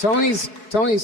Tony's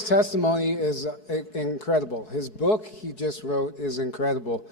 testimony is incredible. His book he just wrote is incredible.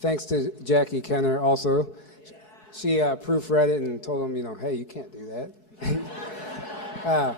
Thanks to Jackie Kenner also. She proofread it and told him, hey, you can't do that.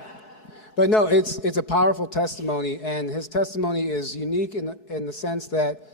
But no, it's a powerful testimony, and his testimony is unique in the sense that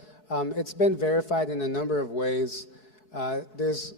it's been verified in a number of ways. There's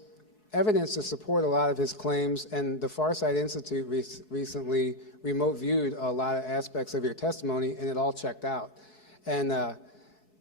evidence to support a lot of his claims, and the Farsight Institute recently remote viewed a lot of aspects of your testimony, and it all checked out. And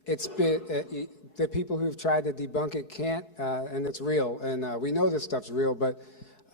it's been the people who've tried to debunk it can't, and it's real. And we know this stuff's real, but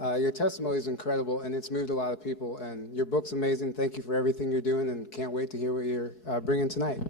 your testimony is incredible, and it's moved a lot of people. And your book's amazing. Thank you for everything you're doing, and can't wait to hear what you're bringing tonight.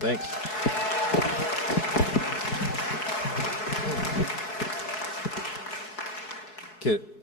Thanks.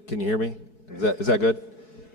Can you hear me? Is that good?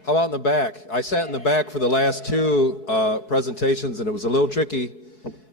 How about in the back? I sat in the back for the last two presentations, and it was a little tricky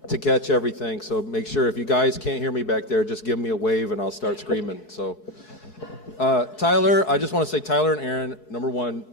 to catch everything. So make sure if you guys can't hear me back there, just give me a wave and I'll start screaming. So Tyler, I just want to say, Tyler and Aaron, number one,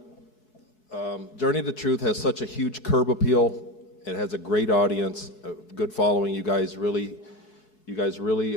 Journey to Truth has such a huge curb appeal. It has a great audience, a good following. You guys really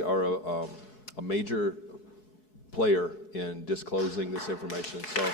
are a major player in disclosing this information. So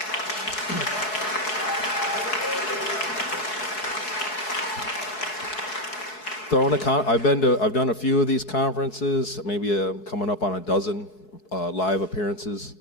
I've done a few of these conferences, maybe coming up on a dozen live appearances,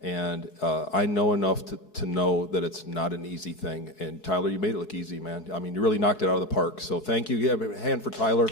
and I know enough to know that it's not an easy thing. And Tyler, you made it look easy, man. I mean, you really knocked it out of the park. So thank you. Give a hand for Tyler.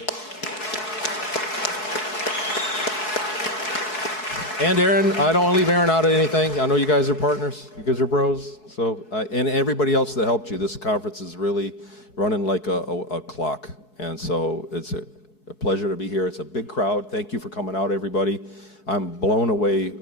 And Aaron, I don't want to leave Aaron out of anything. I know you guys are partners. You guys are bros. So, and everybody else that helped you. This conference is really running like a clock. And so it's a pleasure to be here. It's a big crowd. Thank you for coming out, everybody. I'm blown away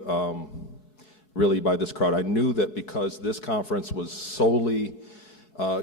really by this crowd. I knew that because this conference was solely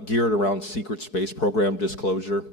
geared around secret space program disclosure,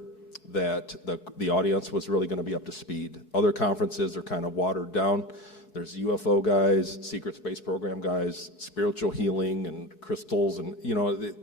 that the audience was really going to be up to speed. Other conferences are kind of watered down. There's UFO guys, secret space program guys, spiritual healing and crystals, and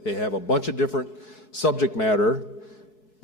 they have a bunch of different subject matter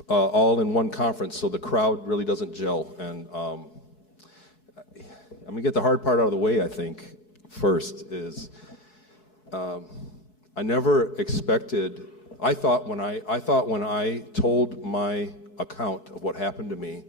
all in one conference, so the crowd really doesn't gel. And I'm gonna get the hard part out of the way. I think first is I never expected. I thought when I told my account of what happened to me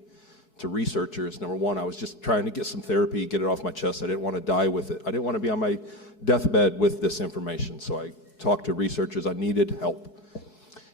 to researchers, number one, I was just trying to get some therapy, get it off my chest. I didn't want to die with it. I didn't want to be on my deathbed with this information. So I talked to researchers. I needed help.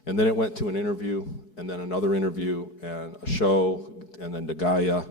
And then it went to an interview, and then another interview, and a show, and then to Gaia,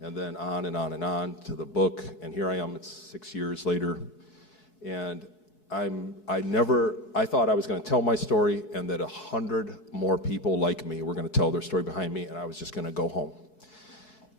and then on and on and on to the book. And here I am, it's 6 years later. And I thought I was going to tell my story, and that 100 more people like me were going to tell their story behind me, and I was just going to go home.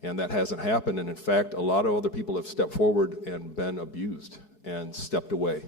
And that hasn't happened. And in fact, a lot of other people have stepped forward and been abused and stepped away.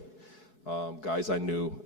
Guys I knew,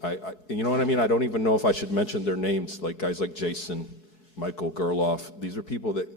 you know what I mean? I don't even know if I should mention their names, like guys like Jason, Michael Gerloff. These are people that,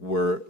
were,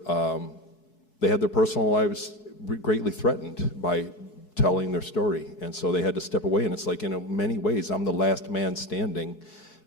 they had their personal lives greatly threatened by telling their story. And so they had to step away. And it's like, in many ways, I'm the last man standing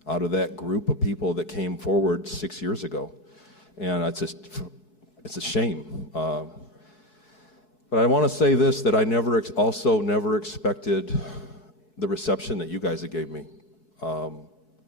out of that group of people that came forward 6 years ago. And it's a shame. But I want to say this, that I never expected the reception that you guys have gave me.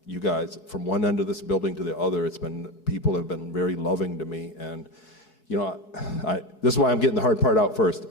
You guys, from one end of this building to the other, people have been very loving to me. And, this is why I'm getting the hard part out first.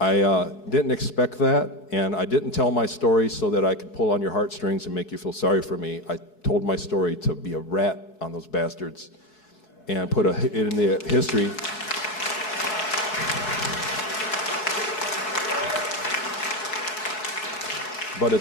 I didn't expect that, and I didn't tell my story so that I could pull on your heartstrings and make you feel sorry for me. I told my story to be a rat on those bastards and put it in the history. But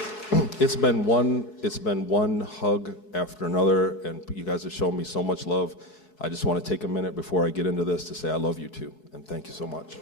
it's been one hug after another, and you guys have shown me so much love. I just want to take a minute before I get into this to say I love you too, and thank you so much.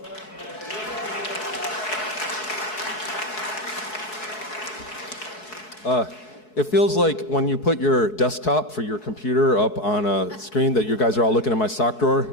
It feels like when you put your desktop for your computer up on a screen that you guys are all looking at my sock drawer.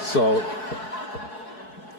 So,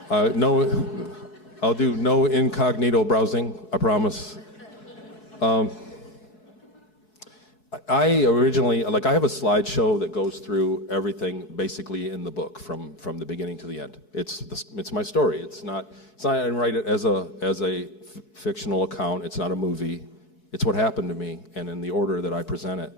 no, I'll do no incognito browsing, I promise. I originally, like, I have a slideshow that goes through everything basically in the book from the beginning to the end. It's my story. It's not I didn't write it as a fictional account. It's not a movie. It's what happened to me, and in the order that I present it.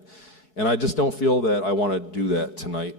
And I just don't feel that I want to do that tonight.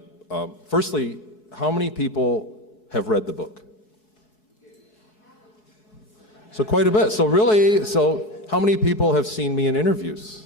Firstly, how many people have read the book? So quite a bit. So how many people have seen me in interviews?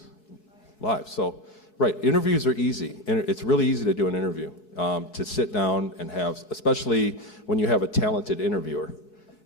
Live. So, right, interviews are easy. It's really easy to do an interview, to sit down and have, especially when you have a talented interviewer,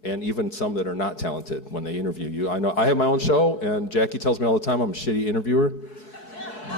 and even some that are not talented when they interview you. I know I have my own show, and Jackie tells me all the time I'm a shitty interviewer,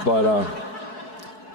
but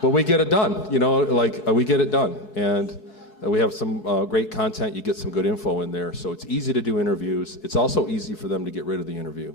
we get it done. We get it done, and we have some great content. You get some good info in there, so it's easy to do interviews. It's also easy for them to get rid of the interview.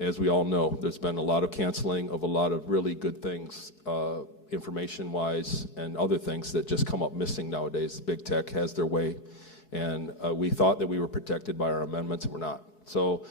As we all know, there's been a lot of canceling of a lot of really good things, information-wise, and other things that just come up missing nowadays. Big tech has their way, and we thought that we were protected by our amendments, and we're not. So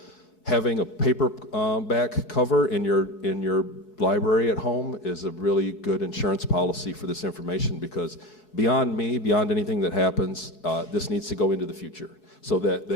having a paperback cover in your library at home is a really good insurance policy for this information, because beyond me, beyond anything that happens, this needs to go into the future so that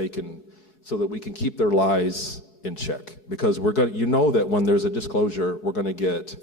we can keep their lies in check, because that when there's a disclosure, we're going to get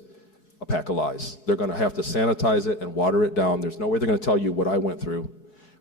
a pack of lies. They're going to have to sanitize it and water it down. There's no way they're going to tell you what I went through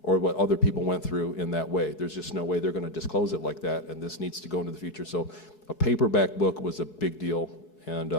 or what other people went through in that way. There's just no way they're going to disclose it like that, and this needs to go into the future. So a paperback book was a big deal, and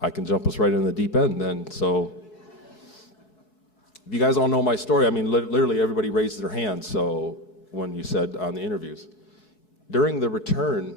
I can jump us right in the deep end then. So you guys all know my story. I mean, literally everybody raised their hand. So when you said on the interviews, during the return,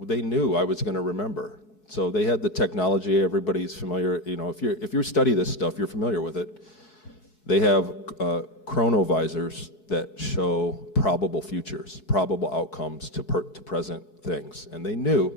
they knew I was going to remember. So they had the technology. Everybody's familiar. If you study this stuff, you're familiar with it. They have chronovisors that show probable futures, probable outcomes to present things, and they knew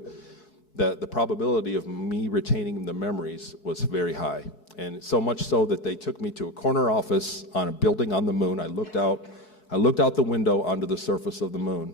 that the probability of me retaining the memories was very high. And so much so that they took me to a corner office on a building on the moon. I looked out the window onto the surface of the moon,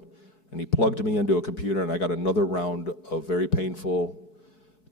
and he plugged me into a computer, and I got another round of very painful,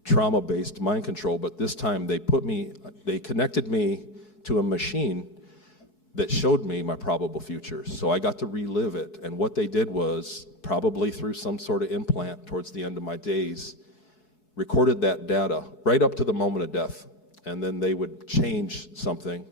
trauma-based mind control. But this time they connected me to a machine that showed me my probable futures. So I got to relive it. And what they did was, probably through some sort of implant towards the end of my days, recorded that data right up to the moment of death. And then they would change something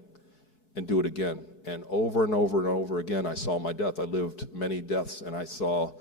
and do it again. And over and over and over again, I saw my death. I lived many deaths, and I saw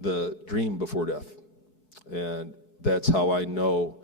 the dream before death. And that's how I know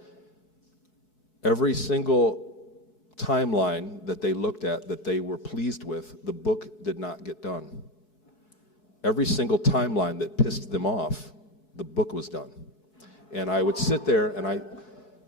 every single timeline that they looked at that they were pleased with, the book did not get done. Every single timeline that pissed them off, the book was done. And I would sit there, and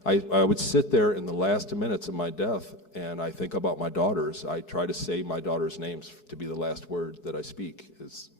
I would sit there in the last minutes of my death, and I think about my daughters. I try to say my daughters' names to be the last word that I speak. Is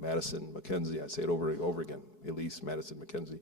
Madison, Mackenzie. I say it over and over again. Elise, Madison, Mackenzie.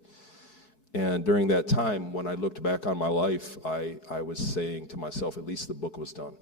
And during that time, when I looked back on my life, I was saying to myself, at least the book was done.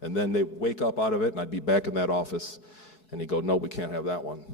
And then they wake up out of it, and I'd be back in that office, and he'd go, no, we can't have that one.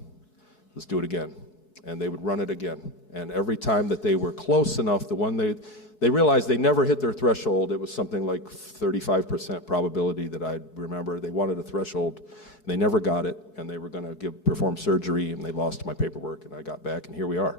Let's do it again. And they would run it again. And every time that they were close enough, the one they realized they never hit their threshold. It was something like 35% probability that I remember. They wanted a threshold. They never got it, and they were going to perform surgery, and they lost my paperwork, and I got back, and here we are.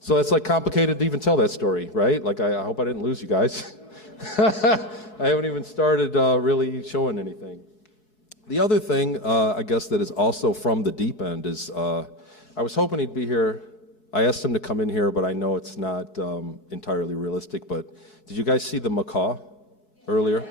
So it's like complicated to even tell that story, right? Like, I hope I didn't lose you guys. I haven't even started really showing anything. The other thing, I guess, that is also from the deep end is I was hoping he'd be here. I asked him to come in here, but I know it's not entirely realistic. But did you guys see the macaw earlier?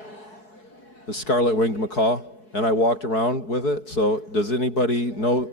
The scarlet-winged macaw? And I walked around with it. So does anybody know?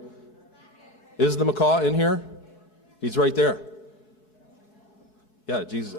Is the macaw in here? He's right there. Yeah, Jesus.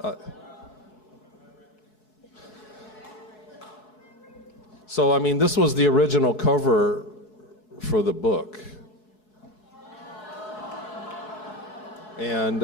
So, I mean, this was the original cover for the book. And, and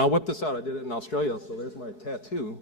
I'll whip this out. I did it in Australia, so there's my tattoo.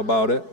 about it.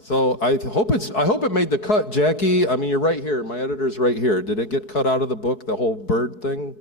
So I hope it made the cut, Jackie. I mean, you're right here. My editor's right here. Did it get cut out of the book, the whole bird thing?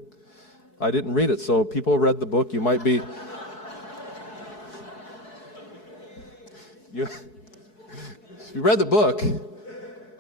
I didn't read it, so people read the book. You might be... If you read the book,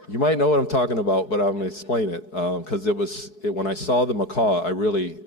you might know what I'm talking about, but I'm going to explain it. Because when I saw the macaw, I really,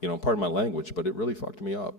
pardon my language, but it really fucked me up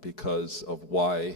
because of why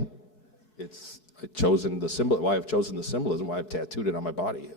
I've chosen the symbolism, why I've tattooed it on my body.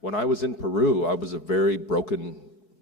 When I was in Peru, I was a very broken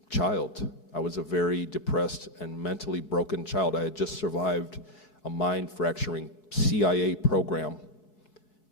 child. I was a very depressed and mentally broken child. I had just survived a mind-fracturing CIA program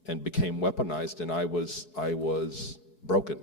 and became weaponized, and I was broken.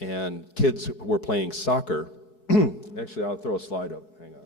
And kids were playing soccer. Actually, I'll throw a slide up. Hang on.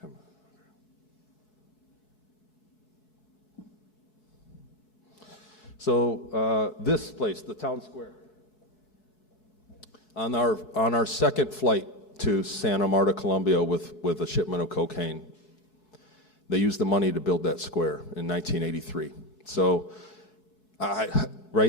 Come on. So this place, the town square. On our second flight to Santa Marta, Colombia, with a shipment of cocaine, they used the money to build that square in 1983. So,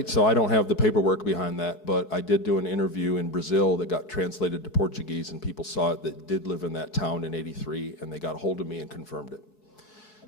So I don't have the paperwork behind that, but I did do an interview in Brazil that got translated to Portuguese, and people saw it that did live in that town in '83, and they got a hold of me and confirmed it.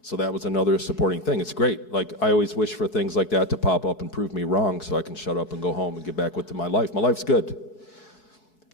So that was another supporting thing. It's great. Like, I always wish for things like that to pop up and prove me wrong so I can shut up and go home and get back with my life. My life's good.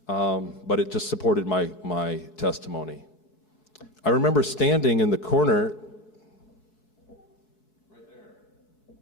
But it just supported my testimony. I remember standing in the corner right there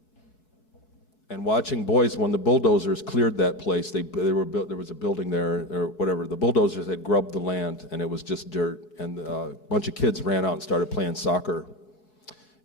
and watching boys when the bulldozers cleared that place. There was a building there or whatever. The bulldozers had grubbed the land and it was just dirt. And a bunch of kids ran out and started playing soccer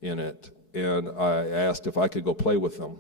in it. And I asked if I could go play with them.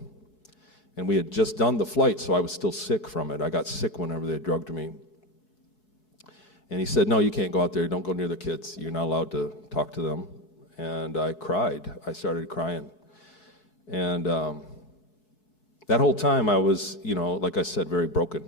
And we had just done the flight, so I was still sick from it. I got sick whenever they drugged me. And he said, no, you can't go out there. Don't go near the kids. You're not allowed to talk to them. And I cried. I started crying. And that whole time I was, like I said, very broken.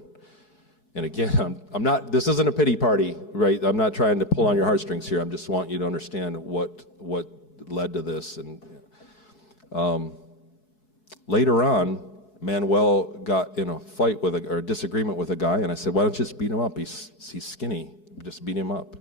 And again, I'm not, this isn't a pity party, right? I'm not trying to pull on your heartstrings here. I just want you to understand what led to this. And later on, Manuel got in a fight or a disagreement with a guy, and I said, why don't you just beat him up? He's skinny. Just beat him up.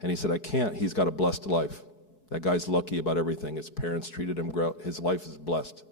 And he said, I can't. He's got a blessed life. That guy's lucky about everything. His parents treated him well. His life is blessed.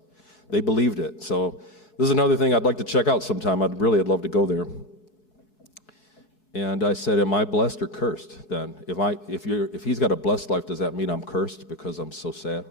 They believed it. So this is another thing I'd like to check out sometime. I'd love to go there. And I said, am I blessed or cursed then? If he's got a blessed life, does that mean I'm cursed because I'm so sad?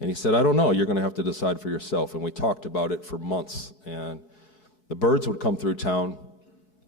And he said, I don't know. You're going to have to decide for yourself. And we talked about it for months. And the birds would come through town,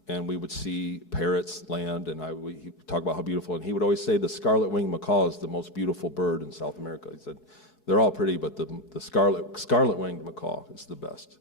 and we would see parrots land, and he'd talk about how beautiful. And he would always say the scarlet-winged macaw is the most beautiful bird in South America. He said, they're all pretty, but the scarlet-winged macaw is the best.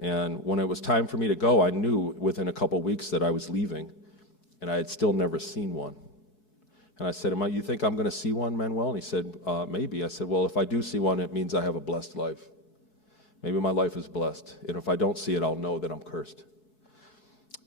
And when it was time for me to go, I knew within a couple weeks that I was leaving, and I had still never seen one. And I said, you think I'm going to see one, Manuel? And he said, maybe. I said, well, if I do see one, it means I have a blessed life. Maybe my life is blessed. And if I don't see it, I'll know that I'm cursed.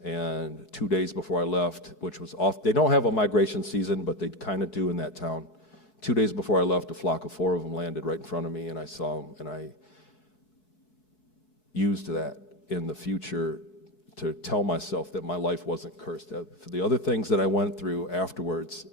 And 2 days before I left, which was off, they don't have a migration season, but they kind of do in that town. 2 days before I left, a flock of 4 of them landed right in front of me, and I saw them, and I used that in the future to tell myself that my life wasn't cursed. For the other things that I went through afterwards,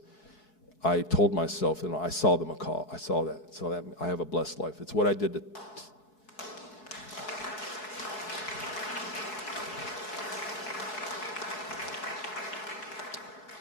I told myself, I saw the macaw. I saw that I have a blessed life. It's what I did to...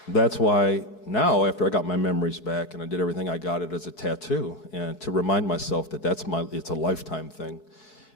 That's why now, after I got my memories back and I did everything, I got it as a tattoo, and to remind myself that it's a lifetime thing,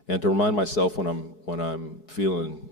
and to remind myself when I'm feeling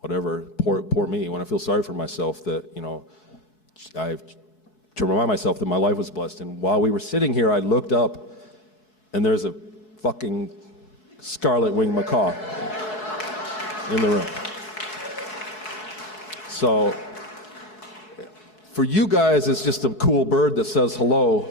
whatever, poor me, when I feel sorry for myself, that to remind myself that my life was blessed. And while we were sitting here, I looked up, and there's a fucking scarlet-winged macaw in the room. So. For you guys, it's just a cool bird that says hello.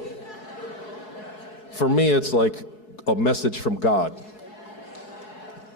For me, it's like a message from God.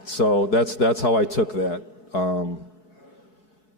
So that's how I took that.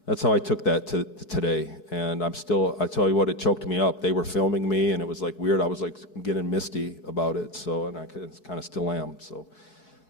That's how I took that to today. And I tell you what, it choked me up. They were filming me, and it was like weird. I was like getting misty about it. So, and I kind of still am. So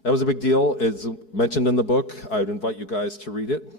that was a big deal. It's mentioned in the book. I'd invite you guys to read it.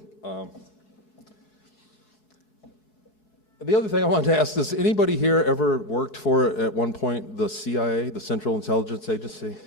The other thing I wanted to ask is, anybody here ever worked for, at one point, the CIA, the Central Intelligence Agency?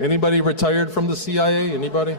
Anybody retired from the CIA? Anybody?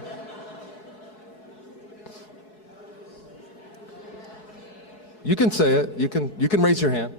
You can say it. You can raise your hand.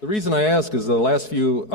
The reason I ask is the last few,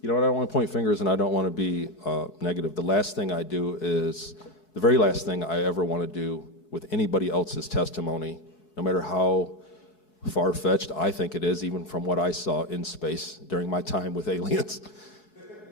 you know, I don't want to point fingers and I don't want to be negative. The last thing I do is, the very last thing I ever want to do with anybody else's testimony, no matter how far-fetched I think it is, even from what I saw in space during my time with aliens.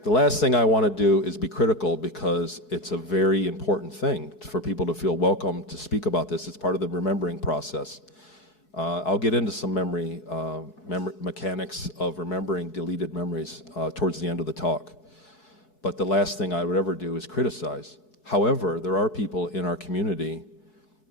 The last thing I want to do is be critical, because it's a very important thing for people to feel welcome to speak about this. It's part of the remembering process. I'll get into some memory mechanics of remembering deleted memories towards the end of the talk. But the last thing I would ever do is criticize. However, there are people in our community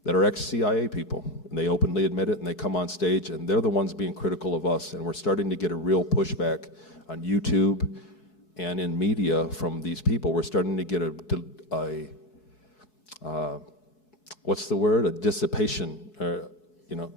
that are ex-CIA people, and they openly admit it, and they come on stage, and they're the ones being critical of us, and we're starting to get a real pushback on YouTube and in media from these people. We're starting to get what's the word? A dissipation, you know.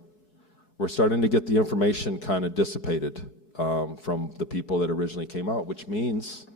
We're starting to get the information kind of dissipated from the people that originally came out, which means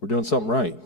we're doing something right.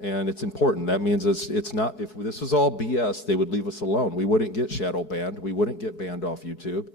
And it's important. That means it's not, if this was all BS, they would leave us alone. We wouldn't get shadow banned. We wouldn't get banned off YouTube.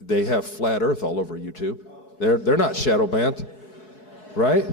They have flat earth all over YouTube. They're not shadow banned, right?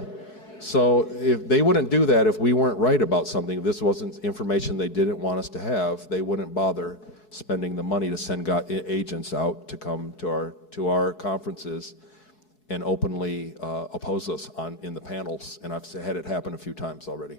So if they wouldn't do that if we weren't right about something, if this wasn't information they didn't want us to have, they wouldn't bother spending the money to send agents out to come to our conferences and openly oppose us in the panels. And I've had it happen a few times already.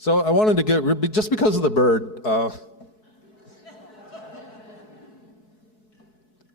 So I wanted to just because of the bird,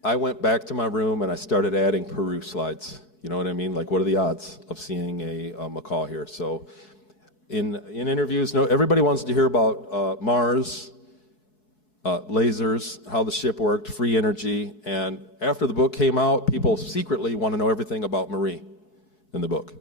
I went back to my room and I started adding Peru slides. You know what I mean? Like, what are the odds of seeing a macaw here? So in interviews, everybody wants to hear about Mars, lasers, how the ship worked, free energy. And after the book came out, people secretly want to know everything about Marie in the book,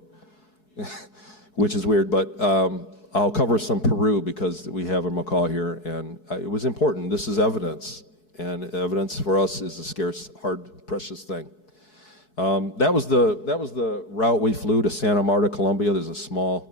which is weird. But I'll cover some Peru because we have a macaw here, and it was important. This is evidence, and evidence for us is a scarce, hard, precious thing. That was the route we flew to Santa Marta, Colombia. There's a small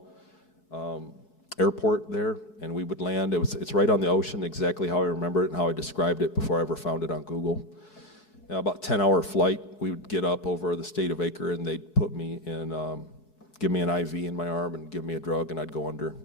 airport there, and we would land. It's right on the ocean, exactly how I remember it and how I described it before I ever found it on Google. About 10-hour flight, we would get up over the state of Acre, and they'd put me in, give me an IV in my arm and give me a drug, and I'd go under.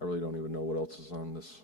I really don't even know what else is on this.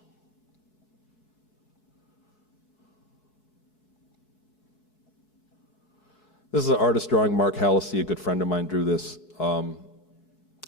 This is an artist drawing. Mark Hallisey, a good friend of mine, drew this. And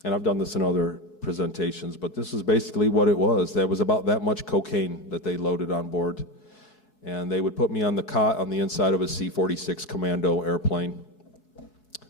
I've done this in other presentations, but this is basically what it was. There was about that much cocaine that they loaded on board. And they would put me on the cot on the inside of a C-46 Commando airplane.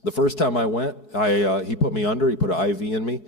The first time I went, he put me under, he put an IV in me.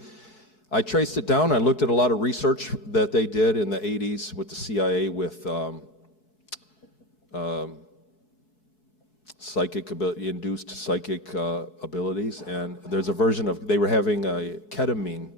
I traced it down. I looked at a lot of research that they did in the 80s with the CIA with induced psychic abilities. And there's a version of, they were having a ketamine.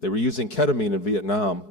They were using ketamine in Vietnam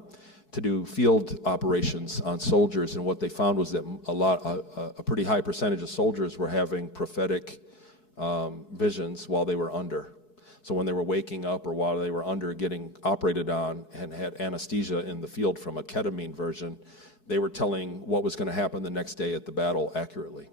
to do field operations on soldiers. And what they found was that a pretty high percentage of soldiers were having prophetic visions while they were under. So when they were waking up or while they were under getting operated on and had anesthesia in the field from a ketamine version, they were telling what was going to happen the next day at the battle accurately.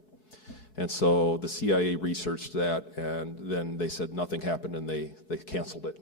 And so the CIA researched that, and then they said nothing happened, and they canceled it.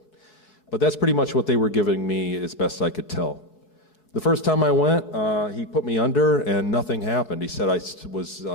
But that's pretty much what they were giving me as best I could tell. The first time I went, he put me under, and nothing happened. He said I was...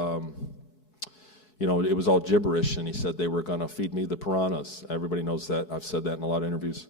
it was all gibberish, and he said they were going to feed me the piranhas. Everybody knows that. I've said that in a lot of interviews.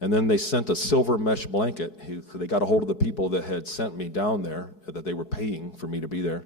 And then they sent a silver mesh blanket. They got a hold of the people that had sent me down there, that they were paying for me to be there.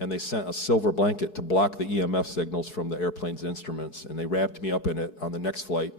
And they sent a silver blanket to block the EMF signals from the airplane's instruments. And they wrapped me up in it on the next flight.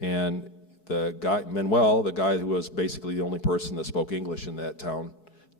And the guy, Manuel, the guy who was basically the only person that spoke English in that town,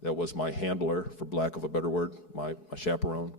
that was my handler, for lack of a better word, my chaperone,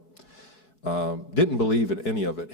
didn't believe in any of it.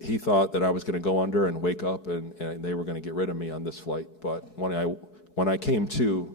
He thought that I was going to go under and wake up and they were going to get rid of me on this flight. But when I came to,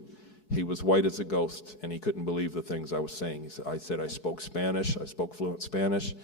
he was white as a ghost, and he couldn't believe the things I was saying. I said I spoke Spanish. I spoke fluent Spanish.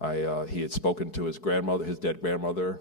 He had spoken to his grandmother, his dead grandmother.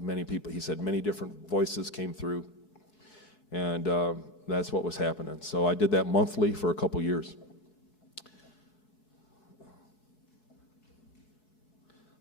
Many people, he said, many different voices came through, and that's what was happening. So I did that monthly for a couple years.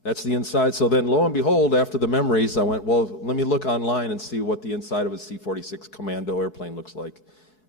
That's the inside. So then, lo and behold, after the memories, I went, well, let me look online and see what the inside of a C-46 Commando airplane looks like.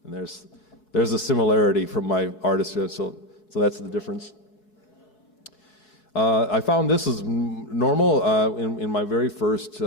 And there's a similarity from my artist. So that's the difference. I found this is normal. In my very first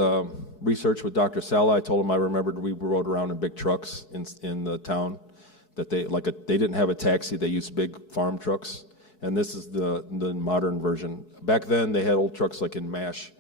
research with Dr. Sala, I told him I remembered we rode around in big trucks in the town. That they didn't have a taxi; they used big farm trucks. And this is the modern version. Back then, they had old trucks like in MASH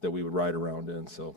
that we would ride around in. So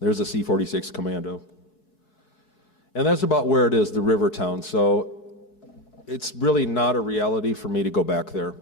there's a C-46 Commando. And that's about where it is, the river town. So it's really not a reality for me to go back there.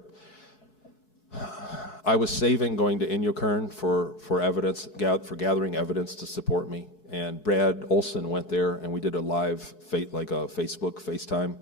I was saving going to Inyokern for evidence, for gathering evidence to support me. And Brad Olson went there, and we did a live, like a Facebook FaceTime.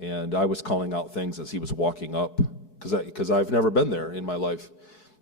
And I was calling out things as he was walking up, because I've never been there in my life.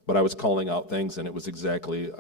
But I was calling out things, and it was exactly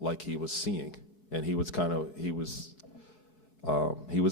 like he was seeing. And he was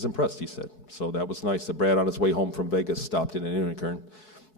impressed, he said. So that was nice that Brad, on his way home from Vegas, stopped in an Inyokern.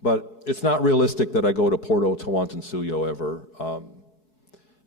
But it's not realistic that I go to Porto Tawantinsuyo ever.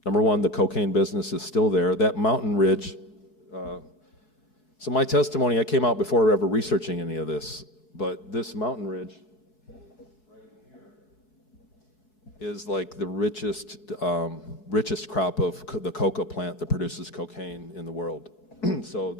Number one, the cocaine business is still there. That mountain ridge, so my testimony, I came out before ever researching any of this, but this mountain ridge right here is like the richest crop of the coca plant that produces cocaine in the world. So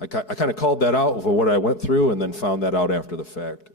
I kind of called that out for what I went through, and then found that out after the fact.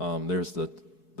There's the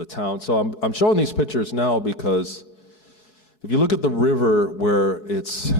town. So I'm showing these pictures now because if you look at the river where it's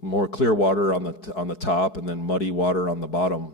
more clear water on the top and then muddy water on the bottom,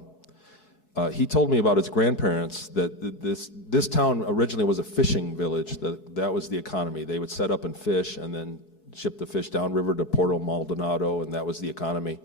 he told me about his grandparents that this town originally was a fishing village. That was the economy. They would set up and fish and then ship the fish downriver to Porto Maldonado, and that was the economy.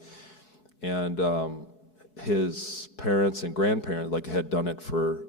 And his parents and grandparents had done it for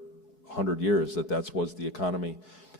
100 years. That was the economy.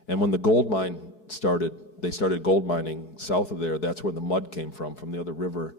And when the gold mine started, they started gold mining south of there. That's where the mud came from the other river.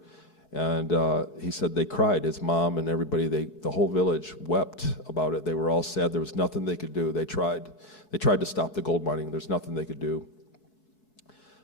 And he said they cried. His mom and everybody, the whole village wept about it. They were all sad. There was nothing they could do. They tried to stop the gold mining. There's nothing they could do.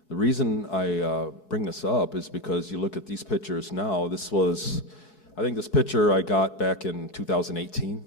The reason I bring this up is because you look at these pictures now. I think this picture I got back in 2018.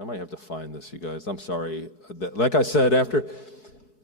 I might have to find this, you guys. I'm sorry. Like I said, after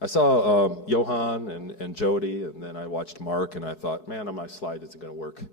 I saw Johan and Jody, and then I watched Mark, and I thought, man, on my slide isn't going to work.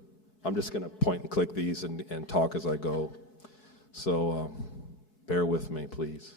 I'm just going to point and click these and talk as I go. So bear with me, please.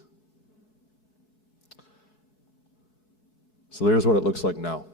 So there's what it looks like now.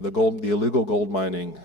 The illegal gold mining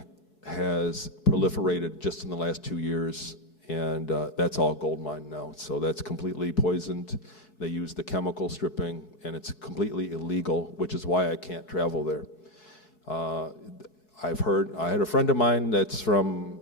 has proliferated just in the last 2 years, and that's all gold mine now. So that's completely poisoned. They use the chemical stripping, and it's completely illegal, which is why I can't travel there. I had a friend of mine that's from,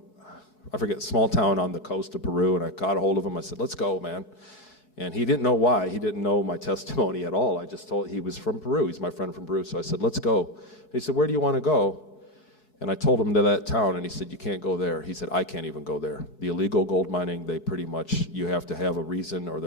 I forget, a small town on the coast of Peru, and I got a hold of him. I said, let's go, man. And he didn't know why. He didn't know my testimony at all. I just told he was from Peru. He's my friend from Peru. So I said, let's go. He said, where do you want to go? And I told him to that town, and he said, you can't go there. He said, I can't even go there. The illegal gold mining, they pretty much, you have to have a reason, or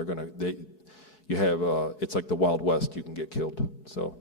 it's like the Wild West. You can get killed. So,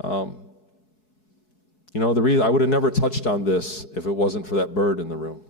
the reason I would have never touched on this if it wasn't for that bird in the room.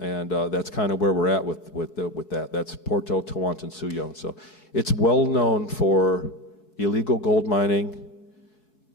And that's kind of where we're at with that. That's Porto Tawantinsuyo. So it's well known for illegal gold mining,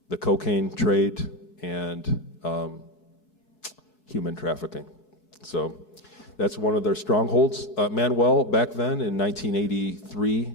the cocaine trade, and human trafficking. So that's one of their strongholds. Manuel, back then in 1983,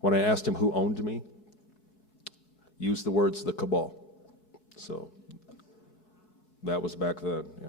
when I asked him who owned me, used the words the cabal. So that was back then. Yeah.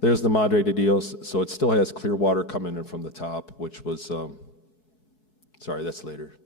There's the Madre de Dios. So it still has clear water coming in from the top, which was, sorry, that's later.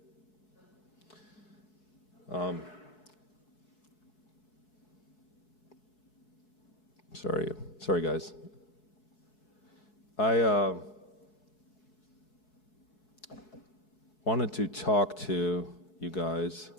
Sorry guys. I wanted to talk to you guys.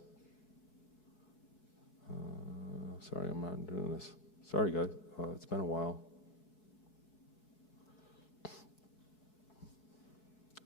Sorry, I'm not doing this. Sorry, guys. It's been a while.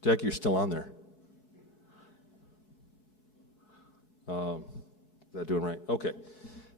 Jackie, you're still on there. Is that doing right? Okay.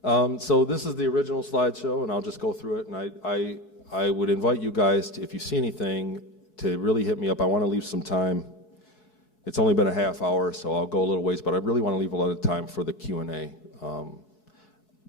So this is the original slideshow, and I'll just go through it. And I would invite you guys, to, if you see anything, to really hit me up. I want to leave some time. It's only been a half hour, so I'll go a little ways, but I really want to leave a lot of time for the Q&A.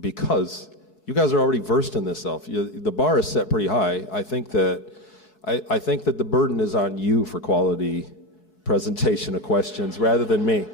Because you guys are already versed in this stuff. The bar is set pretty high. I think that the burden is on you for quality presentation of questions rather than me.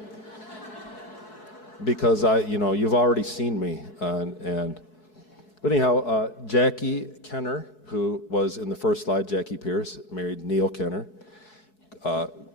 Because you've already seen me. But anyhow, Jackie Kenner, who was in the first slide, Jackie Pierce, married Neil Kenner.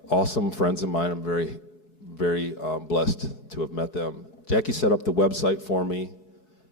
Awesome friends of mine. I'm very, very blessed to have met them. Jackie set up the website for me.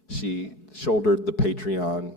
She shouldered the Patreon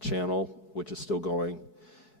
channel, which is still going,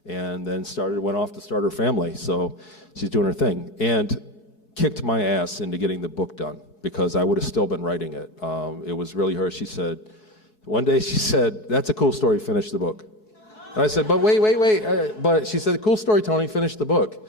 and then went off to start her family. So she's doing her thing, and kicked my ass into getting the book done, because I would have still been writing it. It was really her. One day she said, "That's a cool story, finish the book." And I said, "But wait. But she said, cool story, Tony, finish the book."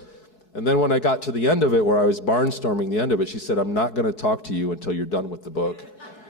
And then when I got to the end of it, where I was barnstorming the end of it, she said, "I'm not going to talk to you until you're done with the book.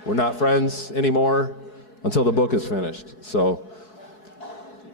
We're not friends anymore until the book is finished." So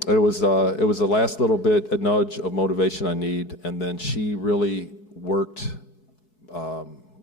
it was the last little bit, a nudge of motivation I need. And then she really worked,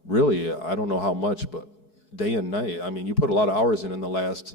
really, I don't know how much, but day and night. I mean, you put a lot of hours in the last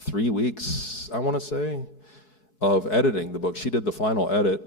3 weeks, I want to say, of editing the book. She did the final edit,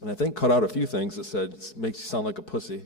and I think cut out a few things that said, "Makes you sound like a pussy."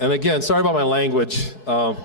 And again, sorry about my language, but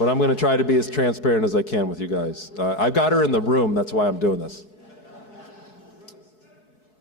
I'm going to try to be as transparent as I can with you guys. I've got her in the room, that's why I'm doing this.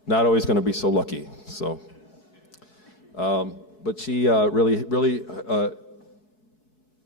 Not always going to be so lucky. So, but she really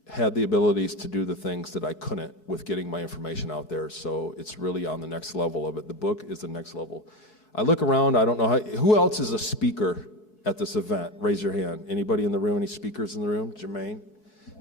had the abilities to do the things that I couldn't with getting my information out there. So it's really on the next level of it. The book is the next level. I look around, I don't know who else is a speaker at this event? Raise your hand. Anybody in the room? Any speakers in the room? Jermaine?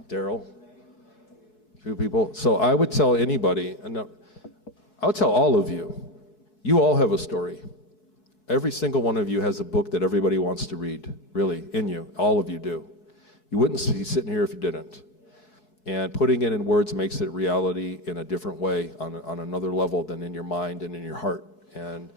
Daryl? A few people. So I would tell anybody, I would tell all of you, you all have a story. Every single one of you has a book that everybody wants to read, really, in you. All of you do. You wouldn't be sitting here if you didn't. And putting it in words makes it reality in a different way, on another level than in your mind and in your heart. And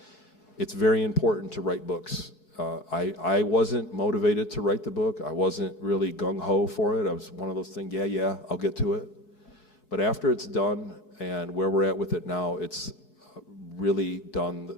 it's very important to write books. I wasn't motivated to write the book. I wasn't really gung-ho for it. I was one of those things, yeah, I'll get to it. But after it's done, and where we're at with it now, it's really done,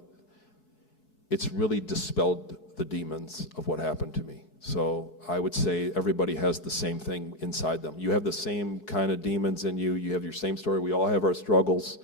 it's really dispelled the demons of what happened to me. So I would say everybody has the same thing inside them. You have the same kind of demons in you. You have your same story. We all have our struggles.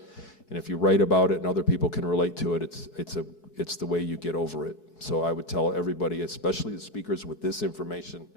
And if you write about it and other people can relate to it, it's the way you get over it. So I would tell everybody, especially the speakers with this information,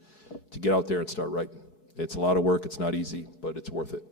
to get out there and start writing. It's a lot of work. It's not easy, but it's worth it.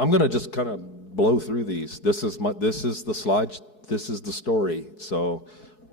I'm going to just kind of blow through these. This is the slide. This is the story. So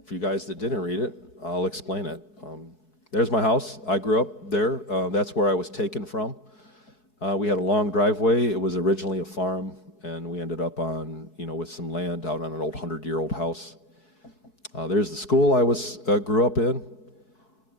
for you guys that didn't read it, I'll explain it. There's my house. I grew up there. That's where I was taken from. We had a long driveway. It was originally a farm, and we ended up on, with some land out on an old 100-year-old house. There's the school I grew up in,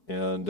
and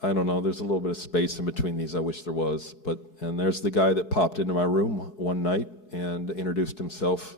I don't know, there's a little bit of space in between these. I wish there was. And there's the guy that popped into my room one night and introduced himself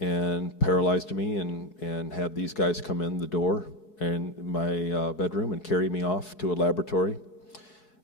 and paralyzed me and had these guys come in the door in my bedroom and carry me off to a laboratory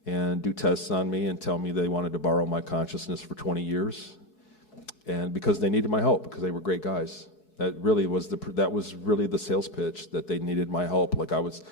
and do tests on me and tell me they wanted to borrow my consciousness for 20 years. And because they needed my help, because they were great guys. That was really the sales pitch, that they needed my help. Like I was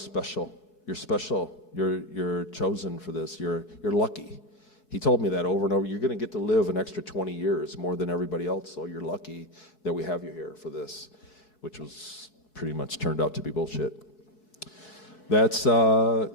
special. You're special. You're chosen for this. You're lucky. He told me that over and over. You're going to get to live an extra 20 years more than everybody else. So you're lucky that we have you here for this, which was pretty much turned out to be bullshit. That's how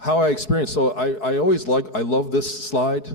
I experienced. So I love this slide,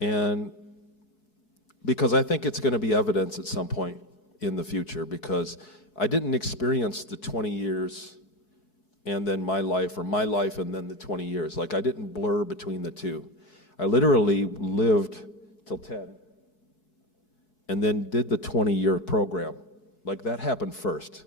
and because I think it's going to be evidence at some point in the future, because I didn't experience the 20 years and then my life, or my life and then the 20 years. Like, I didn't blur between the two. I literally lived till 10 and then did the 20-year program. Like, that happened first.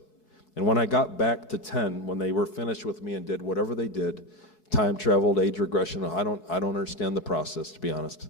And when I got back to 10, when they were finished with me and did whatever they did, time traveled, age regression, I don't understand the process, to be honest.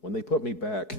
When they put me back,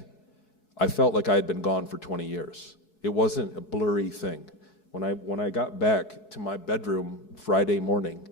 I felt like I had been gone for 20 years. It wasn't a blurry thing. When I got back to my bedroom Friday morning,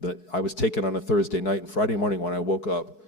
that I was taken on a Thursday night, and Friday morning when I woke up,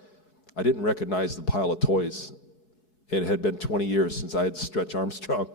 I didn't recognize the pile of toys. It had been 20 years since I had Stretch Armstrong,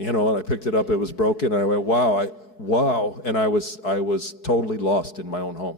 and I picked it up, it was broken, and I went, wow, and I was totally lost in my own home.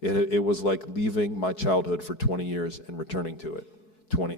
It was like leaving my childhood for 20 years and returning to it.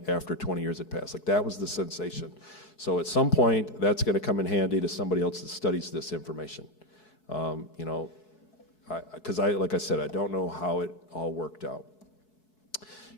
After 20 years had passed. Like, that was the sensation. So at some point, that's going to come in handy to somebody else that studies this information. Because like I said, I don't know how it all worked out.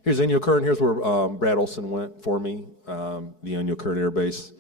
Here's Inyo Current. Here's where Brad Olson went for me, the Inyo Current Air Base.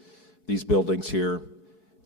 These buildings here.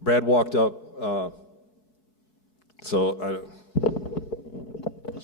Brad walked up. I'll show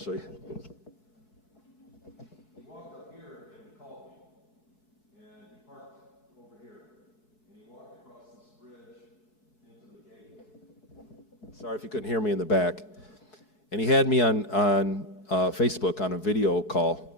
you. Sorry if you couldn't hear me in the back. And he had me on Facebook on a video call.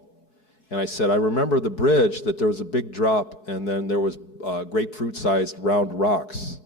And I said, I remember the bridge, that there was a big drop, and then there was grapefruit-sized round rocks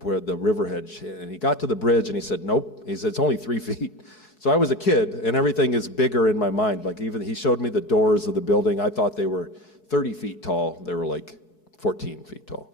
where the river hedge. And he got to the bridge, and he said, nope. He said, it's only 3 feet. So I was a kid, and everything is bigger in my mind. Like, even he showed me the doors of the building. I thought they were 30 feet tall. They were like 14 feet tall.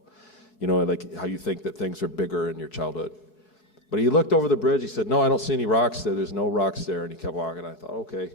Like how you think that things are bigger in your childhood. But he looked over the bridge. He said, no, I don't see any rocks there. There's no rocks there. And he kept walking. I thought, okay.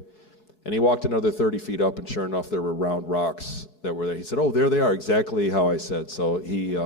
And he walked another 30 feet up, and sure enough, there were round rocks that were there. He said, oh, there they are, exactly how I said. So he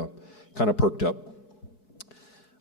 kind of perked up.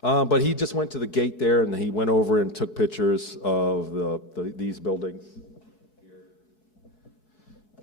But he just went to the gate there, and he went over and took pictures of these buildings.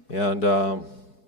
And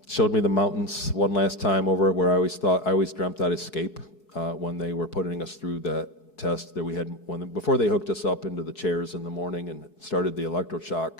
showed me the mountains one last time over where I always dreamt I'd escape when they were putting us through that test that we had before they hooked us up into the chairs in the morning and started the electroshock.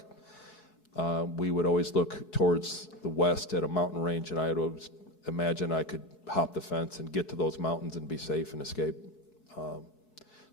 We would always look towards the west at a mountain range, and I would always imagine I could hop the fence and get to those mountains and be safe and escape.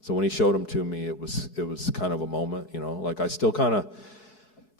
So when he showed them to me, it was kind of a moment, like I still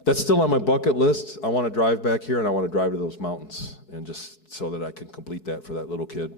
that's still on my bucket list. I want to drive back here, and I want to drive to those mountains, and just so that I can complete that for that little kid.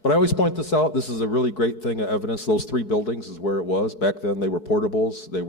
But I always point this out. This is a really great thing of evidence. Those 3 buildings is where it was. Back then, they were portables. They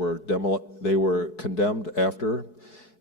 were condemned after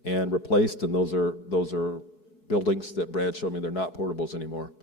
and replaced, and those are buildings that Brad showed me. They're not portables anymore.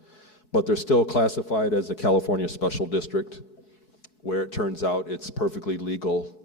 But they're still classified as a California Special District, where it turns out it's perfectly legal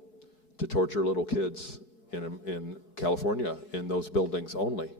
to torture little kids in California in those buildings only,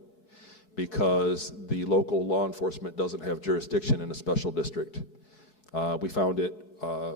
because the local law enforcement doesn't have jurisdiction in a special district. We found it, a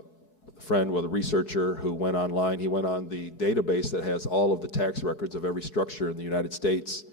friend with a researcher who went online. He went on the database that has all of the tax records of every structure in the United States,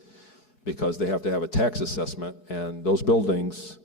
because they have to have a tax assessment, and those buildings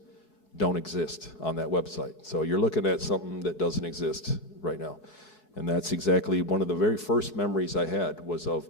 don't exist on that website. So you're looking at something that doesn't exist right now. And that's exactly one of the very first memories I had, was of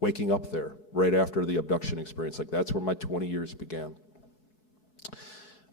waking up there right after the abduction experience. Like, that's where my 20 years began.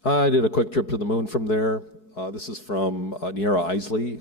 I did a quick trip to the moon from there. This is from Niera Isley.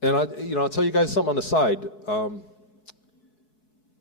And I'll tell you guys something on the side.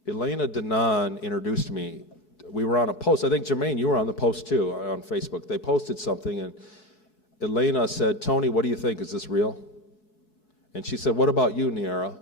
Elena Denon introduced me. We were on a post. I think, Jermaine, you were on the post too, on Facebook. They posted something, and Elena said, Tony, what do you think? Is this real? And she said, what about you, Niara?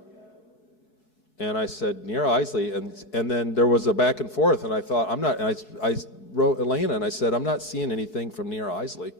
And I said, Niara Isley. And then there was a back and forth, and I thought, I'm not, and I wrote Elena, and I said, I'm not seeing anything from Niara Isley.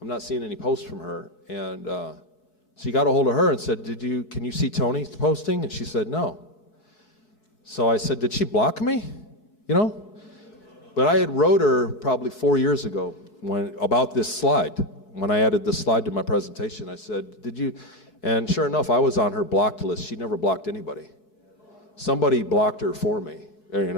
I'm not seeing any posts from her. And so he got a hold of her and said, can you see Tony's posting? And she said, no. So I said, did she block me? You know? But I had wrote her probably 4 years ago about this slide. When I added this slide to my presentation, I said, did you? And sure enough, I was on her blocked list. She never blocked anybody. Somebody blocked her for me.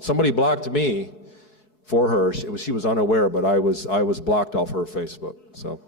Somebody blocked me for her. She was unaware, but I was blocked off her Facebook. So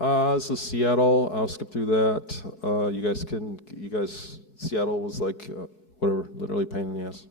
this is Seattle. I'll skip through that. Seattle was like whatever, literally pain in the ass.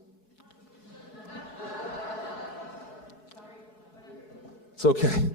It's okay.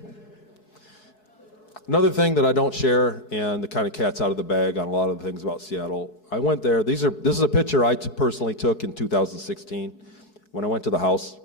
Another thing that I don't share, and the kind of cat's out of the bag on a lot of the things about Seattle. I went there. This is a picture I personally took in 2016 when I went to the house.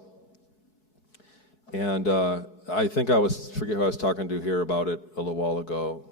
And I think forget who I was talking to here about it a little while ago.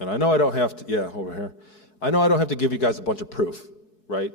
And I know I don't have to, over here. I know I don't have to give you guys a bunch of proof, right?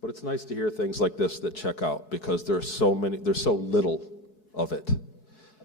But it's nice to hear things like this that check out, because there's so little of it.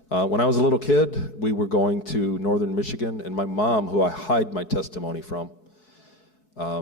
When I was a little kid, we were going to northern Michigan, and my mom, who I hide my testimony from,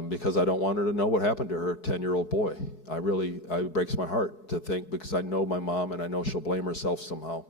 because I don't want her to know what happened to her 10-year-old boy. It breaks my heart to think, because I know my mom, and I know she'll blame herself somehow.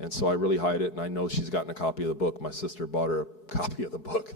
And so I really hide it, and I know she's gotten a copy of the book. My sister bought her a copy of the book.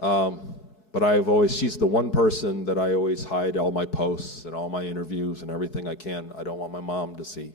But she's the one person that I always hide all my posts and all my interviews and everything I can. I don't want my mom to see.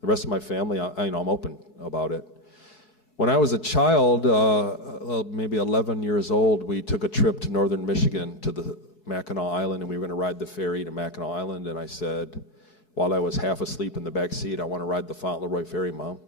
The rest of my family, I'm open about it. When I was a child, maybe 11 years old, we took a trip to northern Michigan to the Mackinac Island, and we were going to ride the ferry to Mackinac Island. And I said, while I was half asleep in the back seat, I want to ride the Fauntleroy ferry, Mom.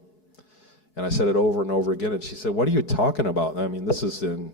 And I said it over and over again, and she said, what are you talking about? I mean, this is in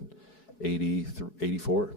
84,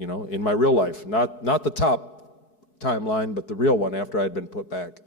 in my real life, not the top timeline, but the real one after I had been put back.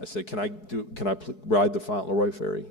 I said, can I ride the Fauntleroy ferry?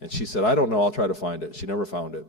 And she said, I don't know, I'll try to find it. She never found it.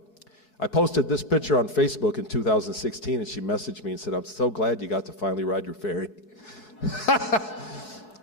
I posted this picture on Facebook in 2016, and she messaged me and said, I'm so glad you got to finally ride your ferry.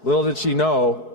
Little did she know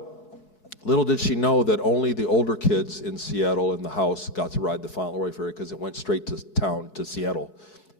that only the older kids in Seattle in the house got to ride the Fauntleroy ferry, because it went straight to town, to Seattle.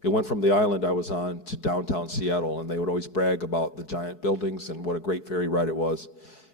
It went from the island I was on to downtown Seattle, and they would always brag about the giant buildings and what a great ferry ride it was.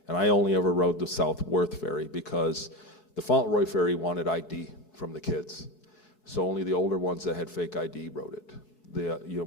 And I only ever rode the South Worth ferry, because the Fauntleroy ferry wanted ID from the kids. So only the older ones that had fake ID rode it.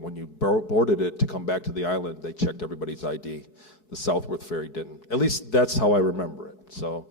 When you boarded it to come back to the island, they checked everybody's ID. The Southworth ferry didn't. At least that's how I remember it. So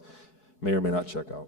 may or may not check out.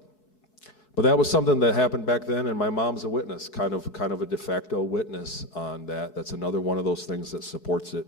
But that was something that happened back then, and my mom's a witness, kind of a de facto witness on that. That's another one of those things that supports it.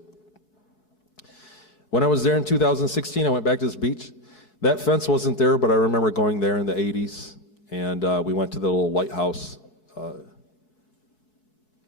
When I was there in 2016, I went back to this beach. That fence wasn't there, but I remember going there in the 80s, and we went to the little lighthouse.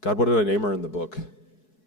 God, what did I name her in the book?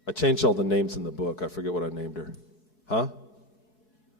I changed all the names in the book. I forget what I named her. Huh?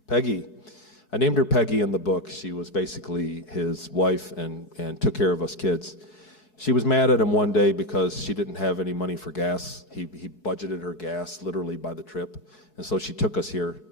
Peggy. I named her Peggy in the book. She was basically his wife and took care of us kids. She was mad at him one day because she didn't have any money for gas. He budgeted her gas literally by the trip. And so she took us here,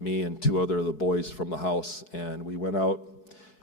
me and two other of the boys from the house, and we went out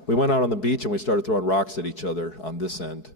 on the beach, and we started throwing rocks at each other on this end.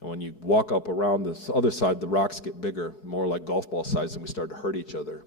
And when you walk up around this other side, the rocks get bigger, more like golf ball size, and we started to hurt each other.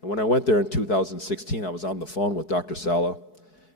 And when I went there in 2016, I was on the phone with Dr. Sala,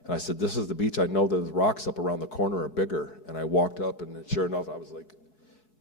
and I said, this is the beach. I know the rocks up around the corner are bigger. And I walked up, and sure enough, I was like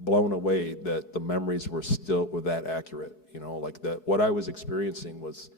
blown away that the memories were that accurate. Like that what I was experiencing was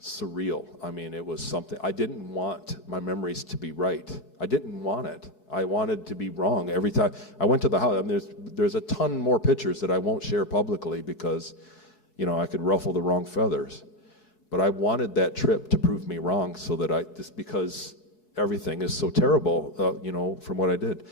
surreal. I mean, it was something. I didn't want my memories to be right. I didn't want it. I wanted to be wrong every time. I went to the house, and there's a ton more pictures that I won't share publicly because, I could ruffle the wrong feathers. But I wanted that trip to prove me wrong, so that just because everything is so terrible, from what I did.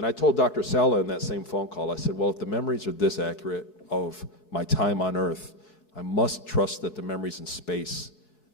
And I told Dr. Sala in that same phone call, I said, well, if the memories are this accurate of my time on Earth, I must trust that the memories in space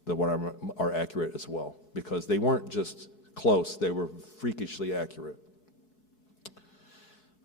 are accurate as well, because they weren't just close, they were freakishly accurate.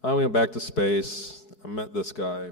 I went back to space, I met this guy,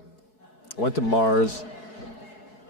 I went to Mars.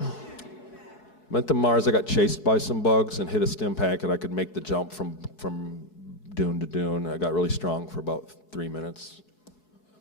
I got chased by some bugs and hit a stim pack, and I could make the jump from dune to dune. I got really strong for about 3 minutes.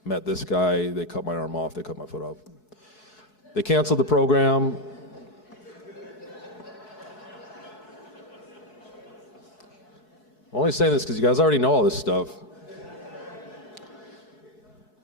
Met this guy, they cut my arm off, they cut my foot off. They canceled the program. I'm only saying this because you guys already know all this stuff.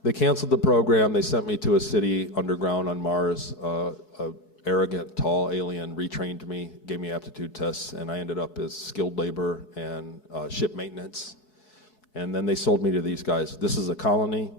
They canceled the program. They sent me to a city underground on Mars. A arrogant, tall alien retrained me, gave me aptitude tests, and I ended up as skilled labor and ship maintenance. And then they sold me to these guys. This is a colony.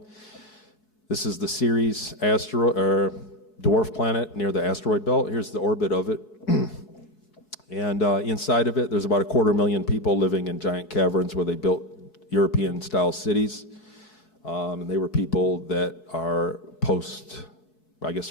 This is the Ceres dwarf planet near the asteroid belt. Here's the orbit of it. And inside of it, there's about 250,000 people living in giant caverns where they built European-style cities. And they were people that are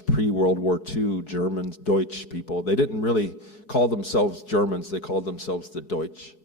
pre-World War II Germans, Deutsch people. They didn't really call themselves Germans, they called themselves the Deutsch.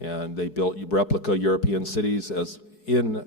And they built replica European cities as in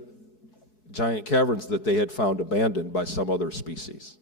giant caverns that they had found abandoned by some other species.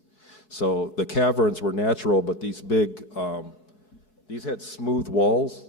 So the caverns were natural, but these had smooth walls,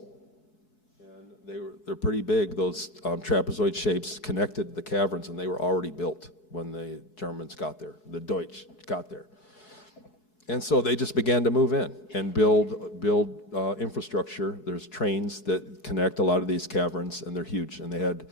and they're pretty big. Those trapezoid shapes connected the caverns, and they were already built when the Germans got there, the Deutsch got there. And so they just began to move in and build infrastructure. There's trains that connect a lot of these caverns, and they're huge. And they had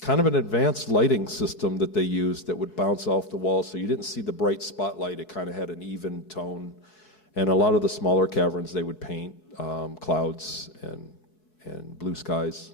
kind of an advanced lighting system that they used that would bounce off the walls, so you didn't see the bright spotlight. It kind of had an even tone. And a lot of the smaller caverns, they would paint clouds and blue skies.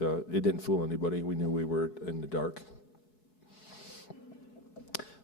It didn't fool anybody. We knew we were in the dark.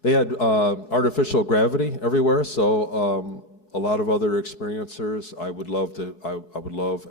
They had artificial gravity everywhere, so a lot of other experiencers. I would love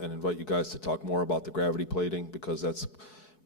and invite you guys to talk more about the gravity plating, because that's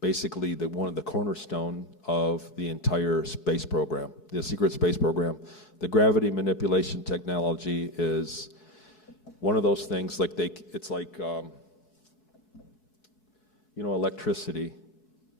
basically one of the cornerstone of the entire space program, the secret space program. The gravity manipulation technology is one of those things. It's like electricity.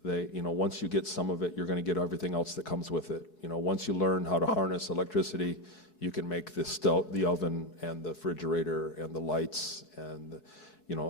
Once you get some of it, you're going to get everything else that comes with it. Once you learn how to harness electricity, you can make the oven and the refrigerator and the lights and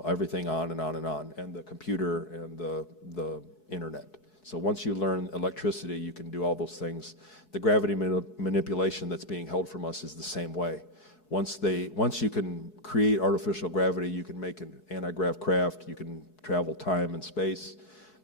everything on and on and on, and the computer and the internet. So once you learn electricity, you can do all those things. The gravity manipulation that's being held from us is the same way. Once you can create artificial gravity, you can make an anti-grav craft, you can travel time and space,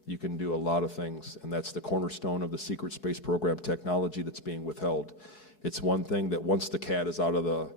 you can do a lot of things, and that's the cornerstone of the secret space program technology that's being withheld. It's one thing that once the cat is out of the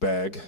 bag,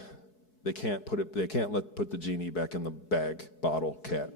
they can't put the genie back in the bag, bottle, cat.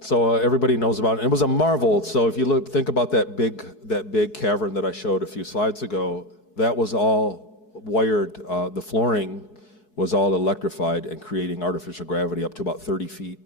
So everybody knows about it. It was a marvel. So if you think about that big cavern that I showed a few slides ago, that was all wired. The flooring was all electrified and creating artificial gravity up to about 30 feet,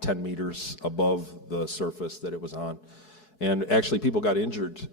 10 meters above the surface that it was on. And actually, people got injured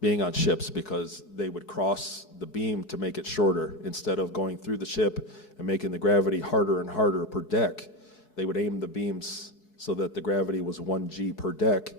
being on ships because they would cross the beam to make it shorter. Instead of going through the ship and making the gravity harder and harder per deck, they would aim the beams so that the gravity was 1 G per deck.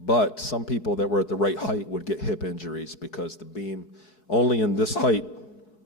But some people that were at the right height would get hip injuries because the beam only in this height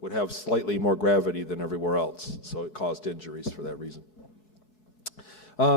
would have slightly more gravity than everywhere else. So it caused injuries for that reason.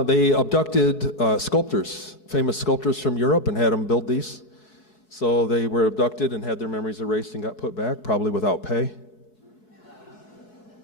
They abducted sculptors, famous sculptors from Europe, and had them build these. So they were abducted and had their memories erased and got put back, probably without pay.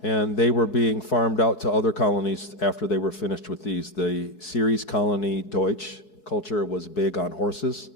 And they were being farmed out to other colonies after they were finished with these. The Ceres Colony Deutsch culture was big on horses.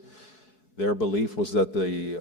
Their belief was that the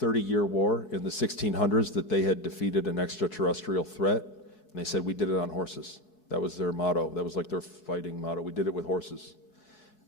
30-year war in the 1600s, that they had defeated an extraterrestrial threat. And they said, we did it on horses. That was their motto. That was like their fighting motto. We did it with horses.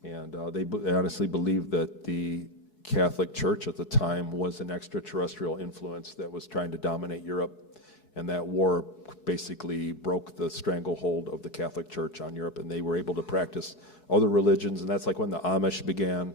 And they honestly believed that the Catholic Church at the time was an extraterrestrial influence that was trying to dominate Europe. And that war basically broke the stranglehold of the Catholic Church on Europe, and they were able to practice other religions, and that's like when the Amish began,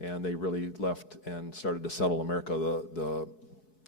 and they really left and started to settle America. The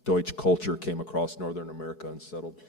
Deutsch culture came across Northern America and settled.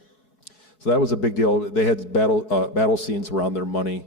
So that was a big deal. They had battle scenes around their money,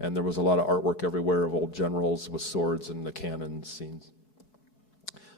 and there was a lot of artwork everywhere of old generals with swords and the cannon scenes.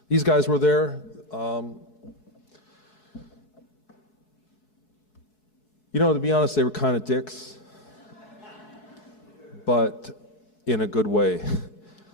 These guys were there. To be honest, they were kind of dicks, but in a good way.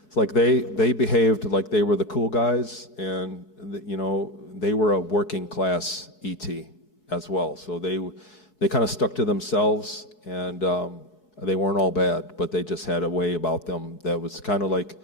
It's like they behaved like they were the cool guys, and they were a working class ET as well. So they kind of stuck to themselves, and they weren't all bad, but they just had a way about them that was kind of like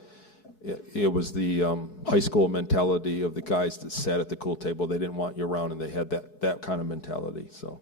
it was the high school mentality of the guys that sat at the cool table. They didn't want you around, and they had that kind of mentality. So.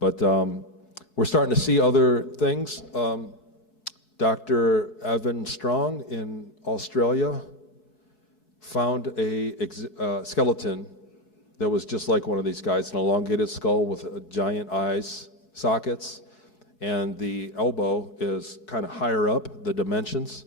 But we're starting to see other things. Dr. Evan Strong in Australia found a skeleton that was just like one of these guys, an elongated skull with giant eyes, sockets, and the elbow is kind of higher up, the dimensions.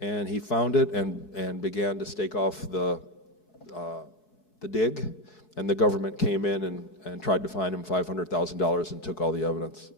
And he found it and began to stake off the dig. And the government came in and tried to fine him $500,000 and took all the evidence.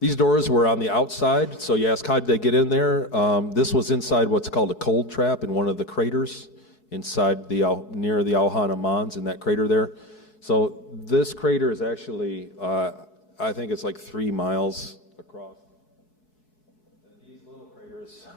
These doors were on the outside, so you ask, how did they get in there? This was inside what's called a cold trap in one of the craters inside near the Alhana Mons, in that crater there. So this crater is actually, I think it's like 3 miles across.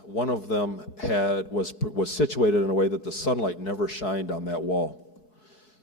One of them was situated in a way that the sunlight never shined on that wall.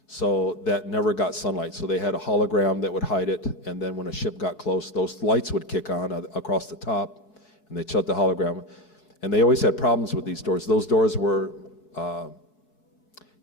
So that never got sunlight. So they had a hologram that would hide it, and then when a ship got close, those lights would kick on across the top, and they'd shut the hologram. And they always had problems with these doors. Those doors were, and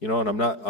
I'm not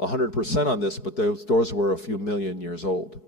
100% on this, but those doors were a few million years old,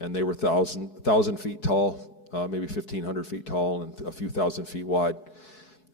and they were 1,000 feet tall. Maybe 1,500 feet tall and a few thousand feet wide.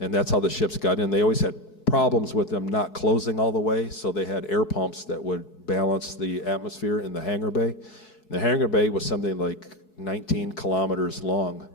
And that's how the ships got in. They always had problems with them not closing all the way, so they had air pumps that would balance the atmosphere in the hangar bay. And the hangar bay was something like 19 kilometers long.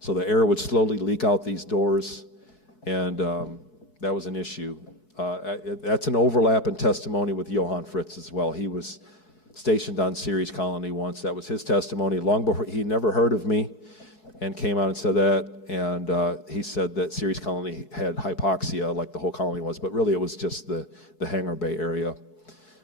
So the air would slowly leak out these doors, and that was an issue. That's an overlap in testimony with Johann Fritz as well. He was stationed on Ceres Colony once. That was his testimony long before he never heard of me. And came out and said that, and he said that Ceres Colony had hypoxia, like the whole colony was, but really it was just the hangar bay area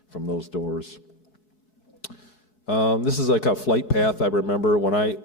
from those doors. This is like a flight path. I remember when I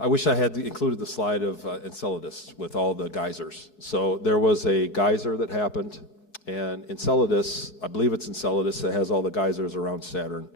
wish I had included the slide of Enceladus with all the geysers. So there was a geyser that happened, and Enceladus, I believe it's Enceladus, that has all the geysers around Saturn.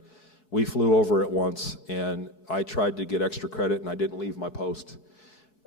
We flew over it once, and I tried to get extra credit, and I didn't leave my post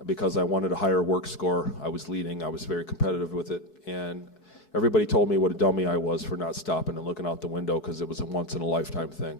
because I wanted a higher work score. I was leading. I was very competitive with it, and everybody told me what a dummy I was for not stopping and looking out the window because it was a once-in-a-lifetime thing.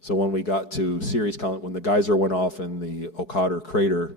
So when we got to Ceres Colony, when the geyser went off in the Okator crater,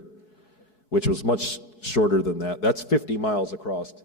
which was much shorter than that, that's 50 miles across,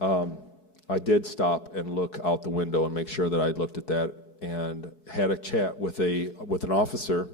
I did stop and look out the window and make sure that I'd looked at that, and had a chat with an officer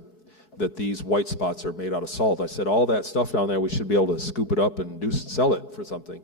that these white spots are made out of salt. I said, all that stuff down there, we should be able to scoop it up and sell it for something.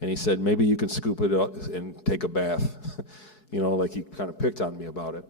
And he said, maybe you can scoop it up and take a bath. Like he kind of picked on me about it.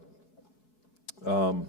But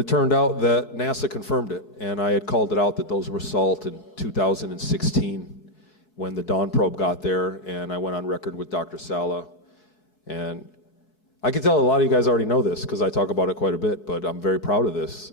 it turned out that NASA confirmed it, and I had called it out that those were salt in 2016 when the Dawn probe got there, and I went on record with Dr. Sala. And I can tell a lot of you guys already know this because I talk about it quite a bit, but I'm very proud of this.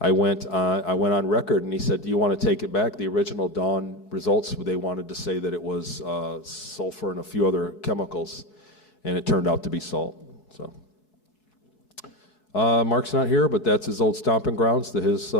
I went on record, and he said, do you want to take it back? The original Dawn results, they wanted to say that it was sulfur and a few other chemicals, and it turned out to be salt. So Mark's not here, but that's his old stomping grounds that his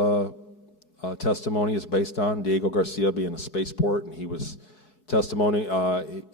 testimony is based on. Diego Garcia being a spaceport, and he was testimony.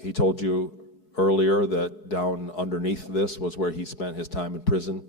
He told you earlier that down underneath this was where he spent his time in prison,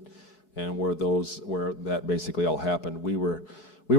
and where that basically all happened. We were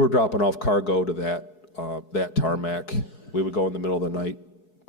dropping off cargo to that tarmac. We would go in the middle of the night,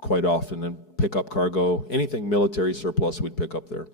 quite often and pick up cargo. Anything military surplus we'd pick up there.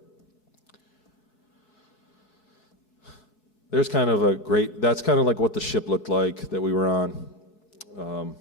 There's kind of that's kind of like what the ship looked like that we were on.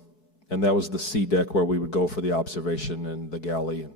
And that was the sea deck where we would go for the observation and the galley.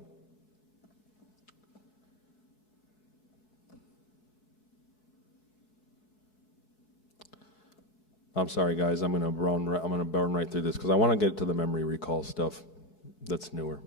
I'm sorry, guys. I'm gonna burn right through this because I want to get to the memory recall stuff that's newer.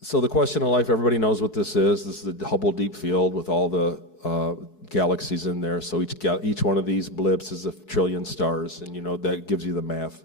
So the question of life, everybody knows what this is. This is the Hubble Deep Field with all the galaxies in there. So each one of these blips is 1 trillion stars, and that gives you the math.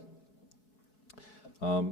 I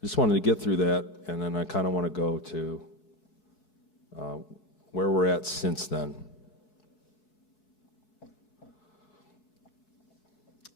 just wanted to get through that, and then I kind of want to go to where we're at since then.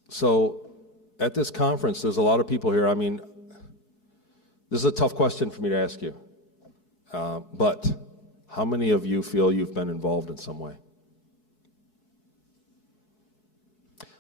So at this conference, there's a lot of people here. I mean, this is a tough question for me to ask you. But how many of you feel you've been involved in some way?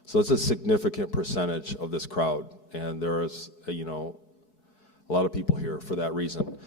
So it's a significant percentage of this crowd, and there is, a lot of people here for that reason.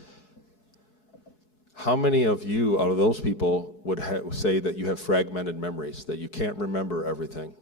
How many of you out of those people would say that you have fragmented memories, that you can't remember everything?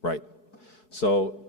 Right. So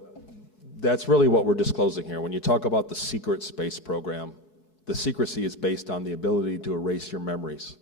that's really what we're disclosing here. When you talk about the secret space program, the secrecy is based on the ability to erase your memories.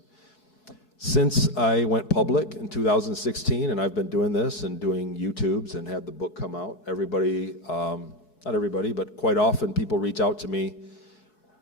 Since I went public in 2016, and I've been doing this and doing YouTubes and had the book come out, not everybody, but quite often people reach out to me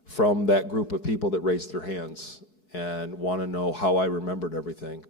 from that group of people that raised their hands and want to know how I remembered everything.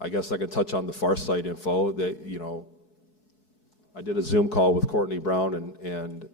I guess I can touch on the Farsight info that, I did a Zoom call with Courtney Brown, and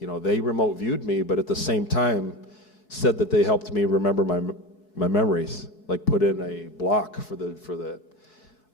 they remote viewed me, but at the same time said that they helped me remember my memories, like put in a block for the.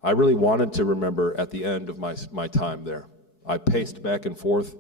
I really wanted to remember at the end of my time there. I paced back and forth,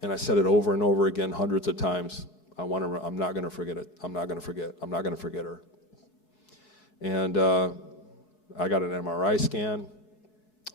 and I said it over and over again, hundreds of times. I'm not going to forget it. I'm not going to forget. I'm not going to forget her. And I got an MRI scan.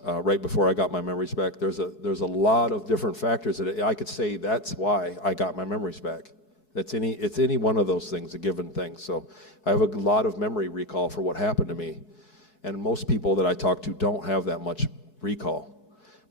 Right before I got my memories back. There's a lot of different factors that I could say that's why I got my memories back. It's any one of those things, a given thing. So I have a lot of memory recall for what happened to me, and most people that I talk to don't have that much recall.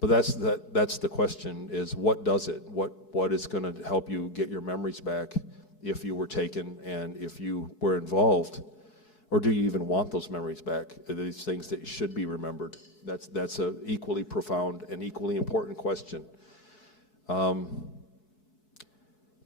But that's the question: is what does it? What is going to help you get your memories back if you were taken and if you were involved? Or do you even want those memories back? Are these things that should be remembered? That's an equally profound and equally important question.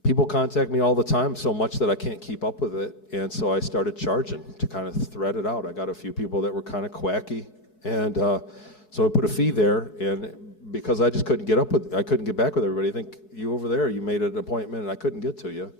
People contact me all the time, so much that I can't keep up with it, and so I started charging to kind of thread it out. I got a few people that were kind of quacky, and so I put a fee there, and because I just couldn't I couldn't get back with everybody. I think you over there, you made an appointment, and I couldn't get to you.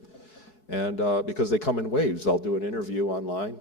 And because they come in waves, I'll do an interview online,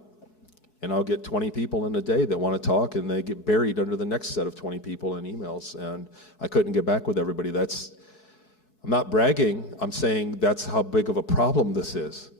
and I'll get 20 people in a day that want to talk, and they get buried under the next set of 20 people in emails, and I couldn't get back with everybody. I'm not bragging. I'm saying that's how big of a problem this is.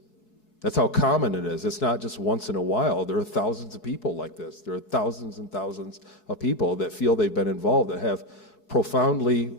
That's how common it is. It's not just once in a while. There are thousands of people like this. There are thousands and thousands of people that feel they've been involved, that have profoundly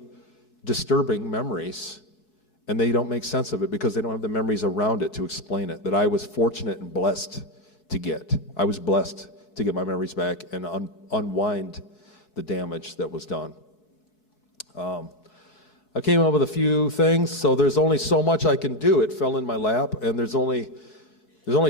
disturbing memories, and they don't make sense of it because they don't have the memories around it to explain it, that I was fortunate and blessed to get. I was blessed to get my memories back and unwind the damage that was done. I came up with a few things, so there's only so much I can do. It fell in my lap, and there's only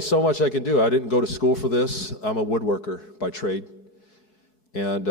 so much I can do. I didn't go to school for this. I'm a woodworker by trade. And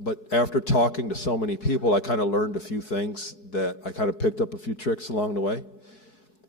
but after talking to so many people, I kind of learned a few things that I kind of picked up a few tricks along the way,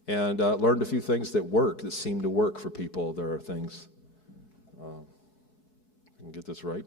and learned a few things that seem to work for people. There are things. I can get this right.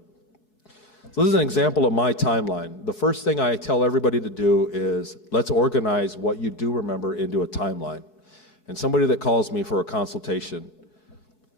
So this is an example of my timeline. The first thing I tell everybody to do is let's organize what you do remember into a timeline. And somebody that calls me for a consultation,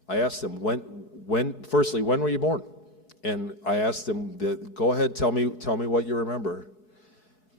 I ask them, firstly, when were you born? And I ask them, go ahead, tell me what you remember.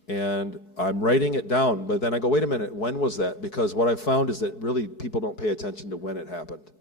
And I'm writing it down, but then I go, wait a minute, when was that? Because what I've found is that really people don't pay attention to when it happened.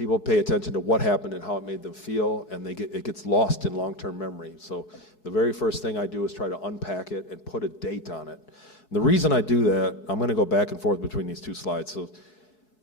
People pay attention to what happened and how it made them feel, and it gets lost in long-term memory. So the very first thing I do is try to unpack it and put a date on it. And the reason I do that, I'm going to go back and forth between these two slides. So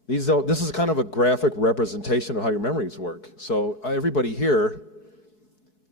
this is kind of a graphic representation of how your memories work. So everybody here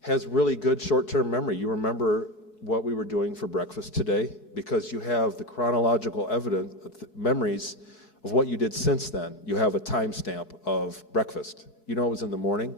has really good short-term memory. You remember what we were doing for breakfast today because you have the chronological evidence, memories of what you did since then. You have a timestamp of breakfast. You know it was in the morning,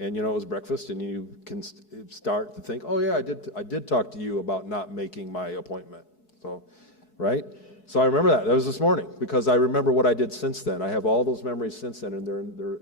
and you know it was breakfast, and you can start to think, oh yeah, I did talk to you about not making my appointment. So, right? So I remember that. That was this morning because I remember what I did since then. I have all those memories since then, and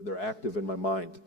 they're active in my mind.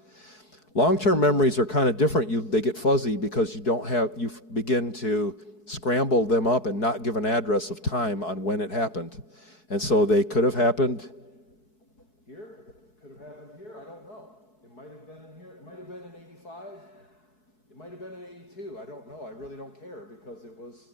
Long-term memories are kind of different. They get fuzzy because you begin to scramble them up and not give an address of time on when it happened. And so they could have happened here, could have happened here, I don't know. It might have been in here, it might have been in 85, it might have been in 82, I don't know. I really don't care because it was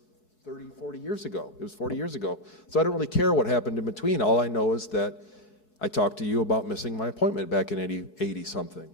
30, 40 years ago. It was 40 years ago. So I don't really care what happened in between. All I know is that I talked to you about missing my appointment back in 80 something.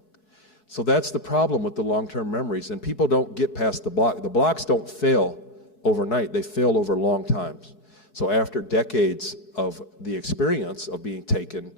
So that's the problem with the long-term memories, and people don't get past the block. The blocks don't fail overnight. They fail over long times. So after decades of the experience of being taken,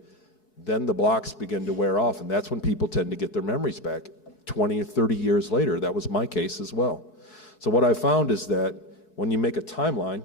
then the blocks begin to wear off, and that's when people tend to get their memories back 20 or 30 years later. That was my case as well. So what I found is that when you make a timeline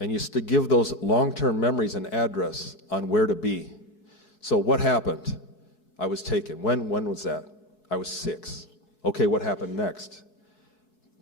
and you give those long-term memories an address on where to be. So what happened? I was taken. When was that? I was 6. Okay, what happened next?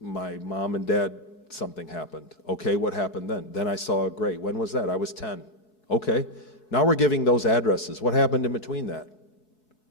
My mom and dad, something happened. Okay, what happened then? Then I saw a gray. When was that? I was 10. Okay, now we're giving those addresses. What happened in between that?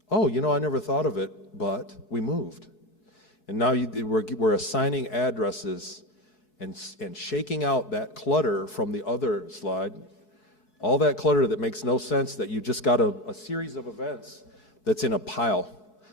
Oh, I never thought of it, but we moved. And now we're assigning addresses and shaking out that clutter from the other slide, all that clutter that makes no sense, that you just got a series of events that's in a pile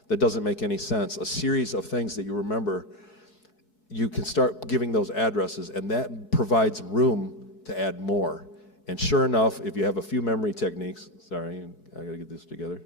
that doesn't make any sense, a series of things that you remember. You can start giving those addresses, and that provides room to add more. And sure enough, if you have a few memory techniques, sorry, I gotta get this together.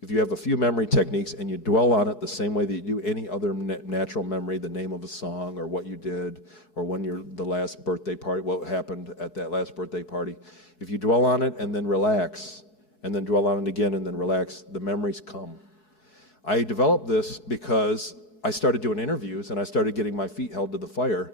If you have a few memory techniques and you dwell on it the same way that you do any other natural memory, the name of a song or what you did or the last birthday party, what happened at that last birthday party, if you dwell on it and then relax and then dwell on it again and then relax, the memories come. I developed this because I started doing interviews and I started getting my feet held to the fire,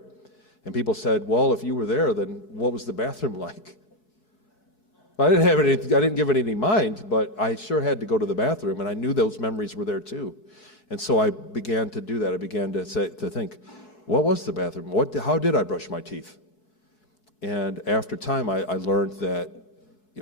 and people said, well, if you were there, then what was the bathroom like? I didn't give it any mind, but I sure had to go to the bathroom, and I knew those memories were there too. And so I began to do that. I began to think, what was the bathroom? How did I brush my teeth? And after time, I learned that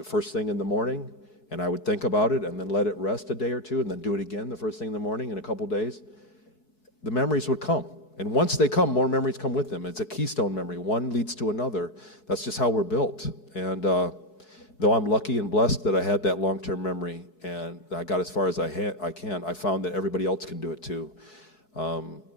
first thing in the morning, and I would think about it and then let it rest a day or two and then do it again the first thing in the morning in a couple days. The memories would come. And once they come, more memories come with them. It's a keystone memory. One leads to another. That's just how we're built. And though I'm lucky and blessed that I had that long-term memory and I got as far as I can, I found that everybody else can do it too.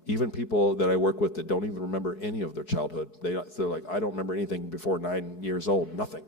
Even people that I work with that don't even remember any of their childhood. They're like, I don't remember anything before 9 years old, nothing.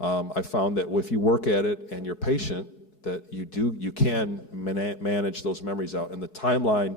I found that if you work at it and you're patient, that you can manage those memories out. And the timeline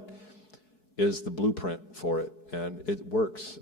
is the blueprint for it, and it works.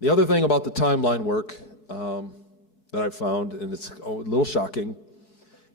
The other thing about the timeline work that I found, and it's a little shocking,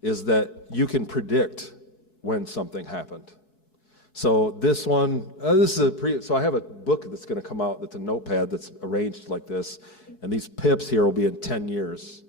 is that you can predict when something happened. So this one, so I have a book that's going to come out that's a notepad that's arranged like this, and these pips here will be in 10 years.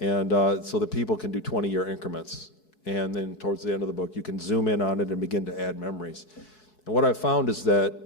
And so that people can do 20-year increments. And then towards the end of the book, you can zoom in on it and begin to add memories. And what I found is that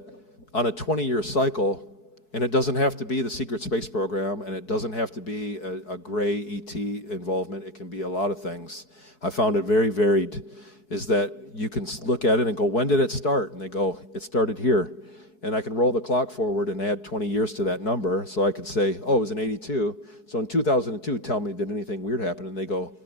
on a 20-year cycle, and it doesn't have to be the secret space program, and it doesn't have to be a gray ET involvement. It can be a lot of things. I found it very varied, is that you can look at it and go, when did it start? And they go, it started here. And I can roll the clock forward and add 20 years to that number, so I could say, oh, it was in 82. So in 2002, tell me, did anything weird happen? And they go,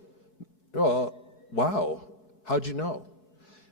oh, wow, how'd you know?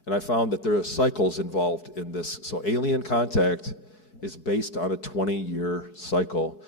And I found that there are cycles involved in this. So alien contact is based on a 20-year cycle.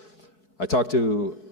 I talked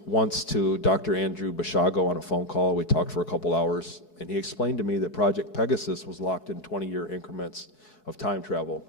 once to Dr. Andrew Bashago on a phone call. We talked for a couple hours, and he explained to me that Project Pegasus was locked in 20-year increments of time travel.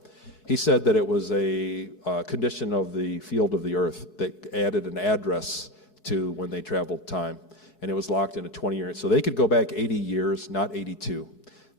He said that it was a condition of the field of the Earth that added an address to when they traveled time, and it was locked in a 20-year. So they could go back 80 years, not 82.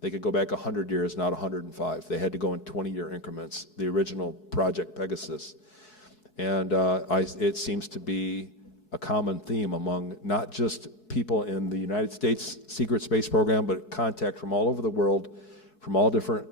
They could go back 100 years, not 105. They had to go in 20-year increments, the original Project Pegasus. And it seems to be a common theme among not just people in the United States Secret Space Program, but contact from all over the world, from all different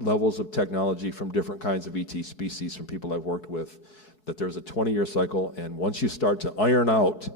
levels of technology, from different kinds of ET species, from people I've worked with, that there's a 20-year cycle, and once you start to iron out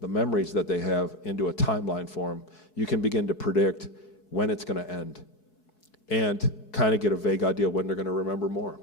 the memories that they have into a timeline form, you can begin to predict when it's going to end and kind of get a vague idea when they're going to remember more.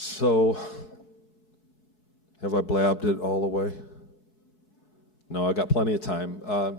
So, have I blabbed it all away? No, I got plenty of time. I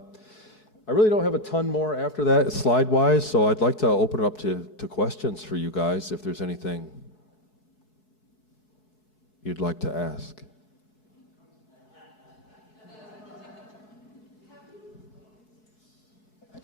really don't have a ton more after that slide-wise, so I'd like to open it up to questions for you guys if there's anything you'd like to ask.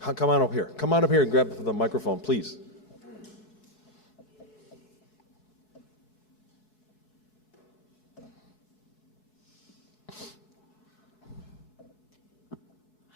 Come on up here. Come on up here and grab the microphone, please.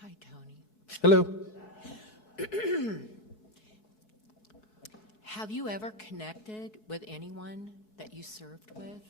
Hi, Tony. Hello. Have you ever connected with anyone that you served with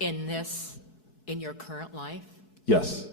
in your current life? Yes.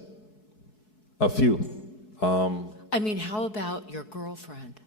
A few. I mean, how about your girlfriend?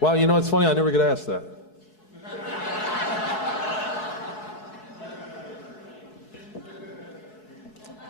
Well, you know, it's funny, I never get asked that.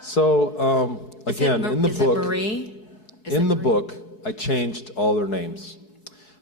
So, again, in the book, Marie? in the book, I changed all their names.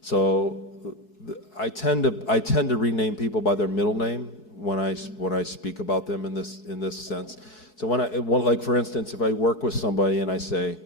So, I tend to rename people by their middle name when I speak about them in this sense. So like for instance, if I work with somebody and I say,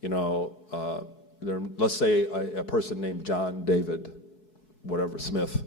you know, let's say a person named John David, whatever, Smith,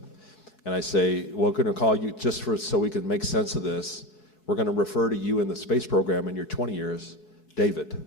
and I say, well, we're going to call you so we can make sense of this. We're going to refer to you in the space program in your 20 years, David,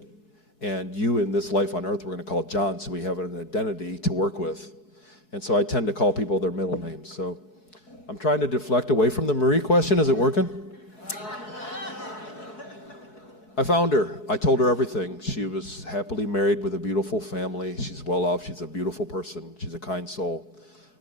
and you in this life on Earth, we're going to call John, so we have an identity to work with. And so I tend to call people their middle names. So I'm trying to deflect away from the Marie question. Is it working? I found her. I told her everything. She was happily married with a beautiful family. She's well off. She's a beautiful person. She's a kind soul.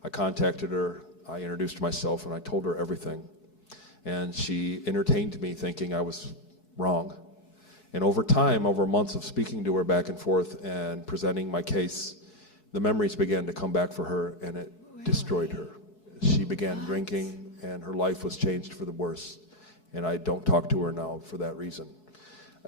I contacted her. I introduced myself, and I told her everything. And she entertained me thinking I was wrong. And over time, over months of speaking to her back and forth and presenting my case, the memories began to come back for her, and it destroyed her. She began drinking, and her life was changed for the worse. And I don't talk to her now for that reason.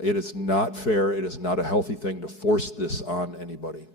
It is not fair. It is not a healthy thing to force this on anybody.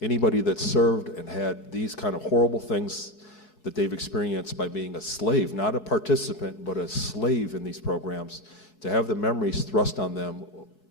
Anybody that served and had these kind of horrible things that they've experienced by being a slave, not a participant, but a slave in these programs, to have the memories thrust on them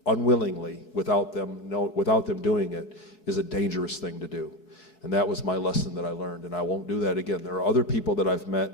unwillingly without them doing it is a dangerous thing to do. And that was my lesson that I learned, and I won't do that again. There are other people that I've met,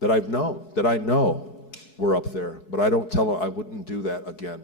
that I know were up there, but I don't tell them I wouldn't do that again.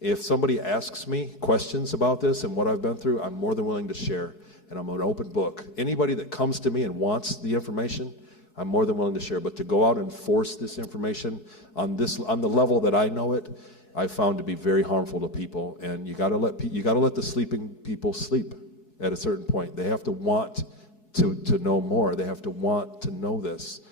If somebody asks me questions about this and what I've been through, I'm more than willing to share, and I'm an open book. Anybody that comes to me and wants the information, I'm more than willing to share. But to go out and force this information on the level that I know it, I found to be very harmful to people. And you got to let the sleeping people sleep at a certain point. They have to want to know more. They have to want to know this,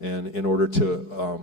and in order to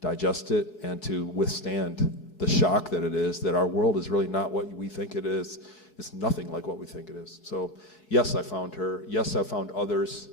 digest it and to withstand the shock that it is, that our world is really not what we think it is. It's nothing like what we think it is. So, yes, I found her. Yes, I found others.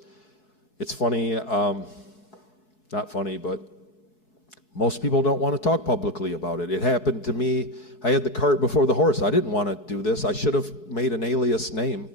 It's funny, not funny, but most people don't want to talk publicly about it. It happened to me. I had the cart before the horse. I didn't want to do this. I should have made an alias name.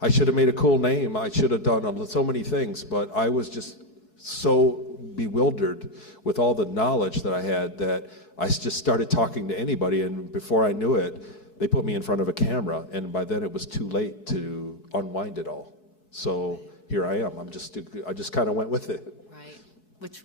I should have made a cool name. I should have done so many things, but I was just so bewildered with all the knowledge that I had that I just started talking to anybody, and before I knew it, they put me in front of a camera, and by then it was too late to unwind it all. So here I am. I just kind of went with it. Right. Which,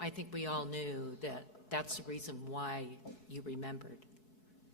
I think we all knew that that's the reason why you remembered,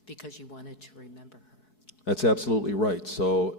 because you wanted to remember her. That's absolutely right. So,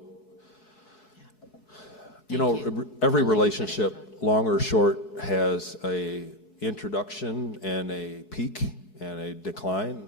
you Thank know, you. every relationship, long or short, has a introduction and a peak and a decline,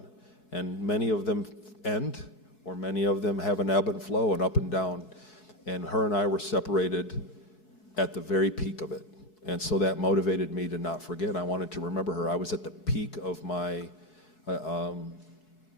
and many of them end, or many of them have an ebb and flow, and up and down. And her and I were separated at the very peak of it. And so that motivated me to not forget. I wanted to remember her. I was at the peak of my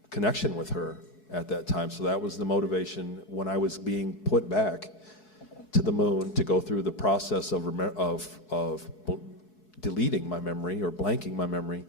connection with her at that time. So that was the motivation when I was being put back to the moon to go through the process of deleting my memory or blanking my memory.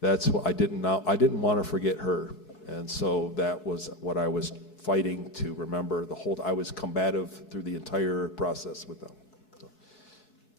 That's what I didn't want to forget her. And so that was what I was fighting to remember. I was combative through the entire process with them. So,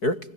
Eric?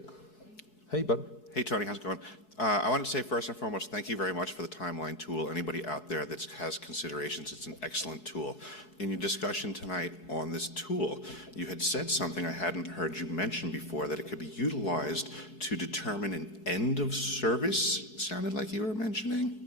Hey, bud. Hey, Tony, how's it going? I want to say first and foremost, thank you very much for the timeline tool. Anybody out there that has considerations, it's an excellent tool. In your discussion tonight on this tool, you had said something I hadn't heard you mention before, that it could be utilized to determine an end of service, sounded like you were mentioning.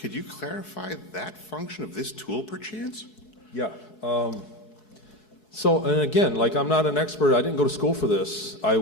Could you clarify that function of this tool, perchance? Yeah. So, and again, like, I'm not an expert. I didn't go to school for this. I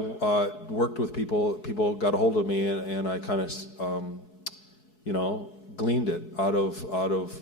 worked with people. People got a hold of me, and I kind of, gleaned it out of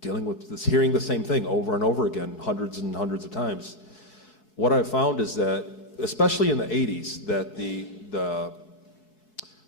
dealing with this, hearing the same thing over and over again, hundreds and hundreds of times. What I found is that, especially in the 80s, that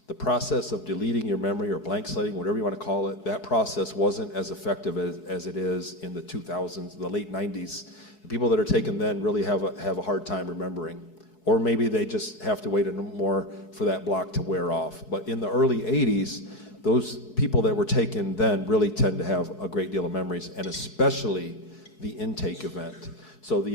the process of deleting your memory or blank slating, whatever you want to call it, that process wasn't as effective as it is in the 2000s, the late 90s. The people that are taken then really have a hard time remembering. Or maybe they just have to wait more for that block to wear off. But in the early 80s, those people that were taken then really tend to have a great deal of memories, and especially the intake event. So the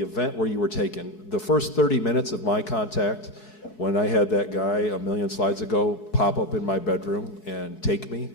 event where you were taken, the first 30 minutes of my contact, when I had that guy a million slides ago pop up in my bedroom and take me,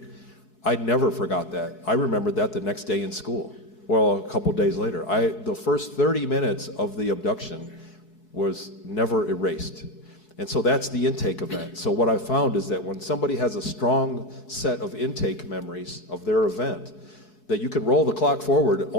I never forgot that. I remembered that the next day in school. Well, a couple days later. The first 30 minutes of the abduction was never erased. And so that's the intake event. So what I found is that when somebody has a strong set of intake memories of their event, that you can roll the clock forward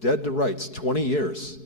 dead to rights, 20 years,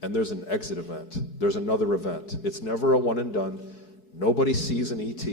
and there's an exit event. There's another event. It's never a one and done. Nobody sees an ET.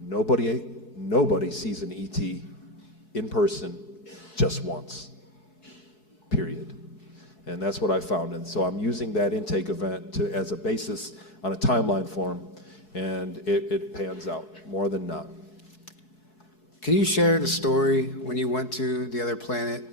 Nobody sees an ET in person just once. Period. And that's what I found. And so I'm using that intake event as a basis on a timeline form, and it pans out more than not. Can you share the story when you went to the other planet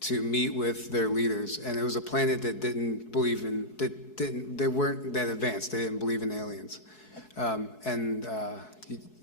to meet with their leaders? And it was a planet that they weren't that advanced. They didn't believe in aliens.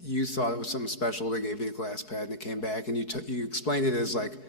You thought it was something special. They gave you a glass pad, and it came back, and you explained it as like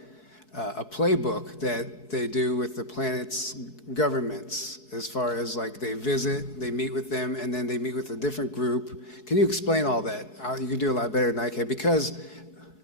a playbook that they do with the planet's governments, as far as like they visit, they meet with them, and then they meet with a different group. Can you explain all that? You can do a lot better than I can, because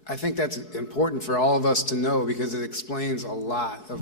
I think that's important for all of us to know, because it explains a lot of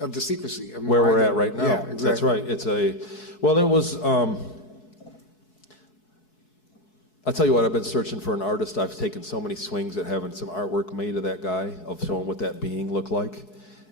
of the secrecy of where we're at right now. Yeah, exactly. That's right. It was. I'll tell you what, I've been searching for an artist. I've taken so many swings at having some artwork made of that guy, of showing what that being looked like.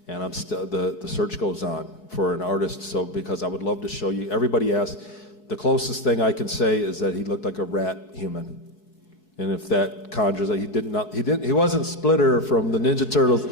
And I'm still, the search goes on for an artist, so because I would love to show you. Everybody asks, the closest thing I can say is that he looked like a rat human. And if that conjures, he wasn't Splitter from the Ninja Turtles.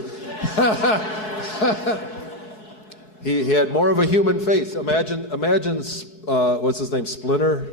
He had more of a human face. Imagine, what's his name, Splinter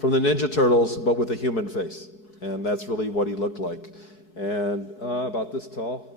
from the Ninja Turtles, but with a human face. And that's really what he looked like. And about this tall.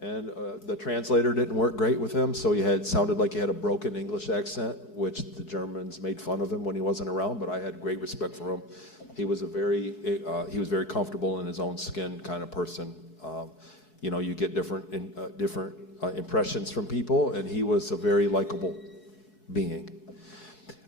And the translator didn't work great with him, so sounded like he had a broken English accent, which the Germans made fun of him when he wasn't around, but I had great respect for him. He was he was very comfortable in his own skin kind of person. You get different impressions from people, and he was a very likable being.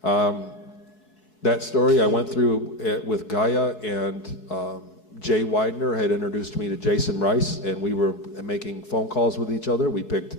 That story I went through with Gaia, and Jay Widener had introduced me to Jason Rice, and we were making phone calls with each other. We picked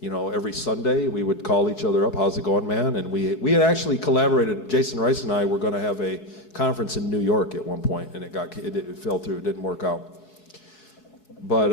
You know, every Sunday we would call each other up, how's it going, man? And we had actually collaborated, Jason Rice and I were going to have a conference in New York at one point, and it fell through, it didn't work out. But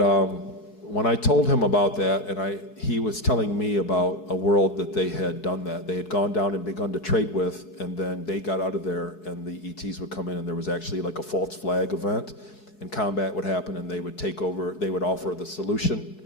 when I told him about that, and he was telling me about a world that they had done that. They had gone down and begun to trade with, and then they got out of there, and the ETs would come in, and there was actually like a false flag event, and combat would happen, and they would take over, they would offer the solution,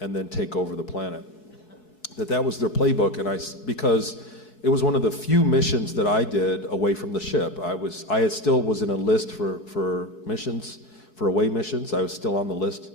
and then take over the planet. That was their playbook, and because it was one of the few missions that I did away from the ship. I still was in a list for missions, for away missions. I was still on the list,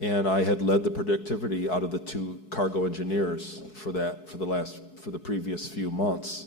and I had led the productivity out of the 2 cargo engineers for the previous few months.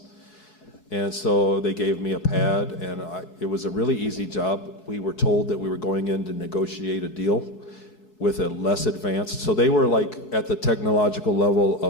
And so they gave me a pad, and it was a really easy job. We were told that we were going in to negotiate a deal with a less advanced. So they were like at the technological level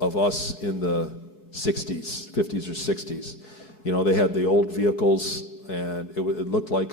of us in the 60s, 50s or 60s. You know, they had the old vehicles, and it looked like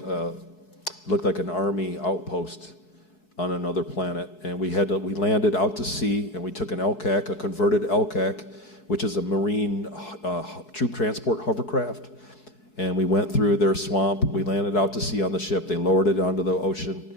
an army outpost on another planet. And we landed out to sea, and we took an LCAC, a converted LCAC, which is a marine troop transport hovercraft. And we went through their swamp. We landed out to sea on the ship. They lowered it onto the ocean,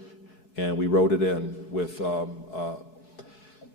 and we rode it in with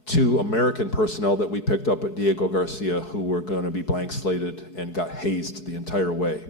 2 American personnel that we picked up at Diego Garcia, who were going to be blank slated and got hazed the entire way.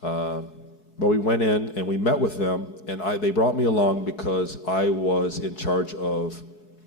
But we went in and we met with them, and they brought me along because I was in charge of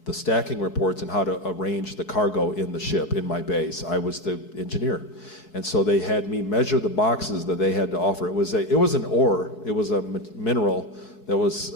the stacking reports and how to arrange the cargo in the ship, in my base. I was the engineer. And so they had me measure the boxes that they had to offer. It was an ore, it was a mineral that was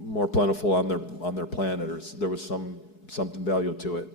more plentiful on their planet, or there was something value to it.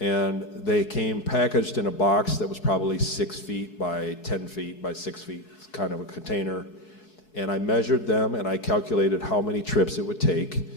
And they came packaged in a box that was probably 6 feet by 10 feet by 6 feet, kind of a container. And I measured them, and I calculated how many trips it would take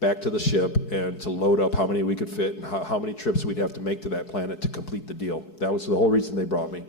back to the ship and to load up how many we could fit and how many trips we'd have to make to that planet to complete the deal. That was the whole reason they brought me.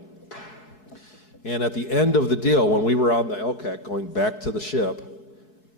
And at the end of the deal, when we were on the LCAC going back to the ship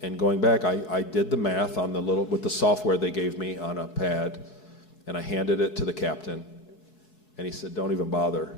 and going back, I did the math on with the software they gave me on a pad, and I handed it to the captain, and he said, don't even bother,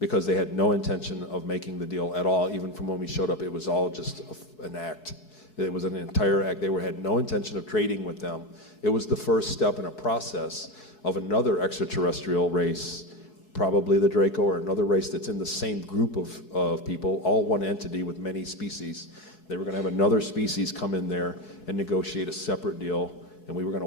because they had no intention of making the deal at all. Even from when we showed up, it was all just an act. It was an entire act. They had no intention of trading with them. It was the first step in a process of another extraterrestrial race, probably the Draco, or another race that's in the same group of people, all one entity with many species. They were going to have another species come in there and negotiate a separate deal, and we were going to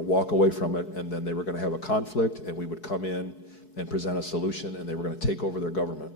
walk away from it, and then they were going to have a conflict, and we would come in and present a solution, and they were going to take over their government.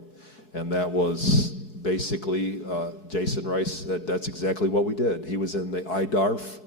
And that was basically, Jason Rice said that's exactly what we did. He was in the IDARF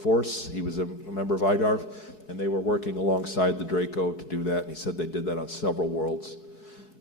force. He was a member of IDARF, and they were working alongside the Draco to do that, and he said they did that on several worlds.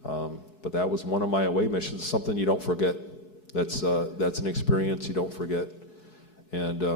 But that was one of my away missions, something you don't forget. That's an experience you don't forget. And That's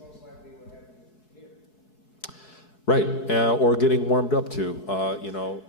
most likely what happened here. right, or getting warmed up to, you know.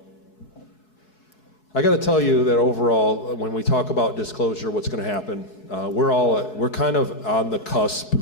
I got to tell you that overall, when we talk about disclosure, what's going to happen, we're kind of on the cusp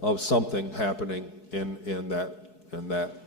of something happening in that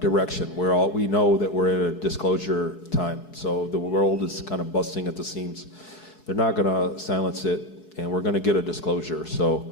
direction. We know that we're in a disclosure time, so the world is kind of busting at the seams. They're not going to silence it, and we're going to get a disclosure. So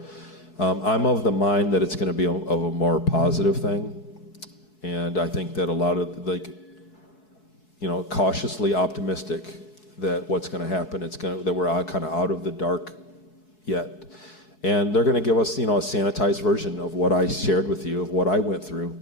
I'm of the mind that it's going to be of a more positive thing, and I think that a lot of cautiously optimistic that what's going to happen. That we're kind of out of the dark yet, and they're going to give us a sanitized version of what I shared with you, of what I went through.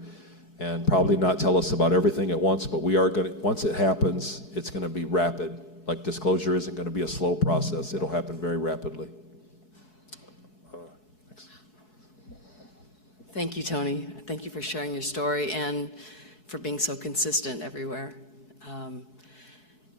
And probably not tell us about everything at once, but we are going to, once it happens, it's going to be rapid. Like disclosure isn't going to be a slow process. It'll happen very rapidly. Next. Thank you, Tony. Thank you for sharing your story and for being so consistent everywhere.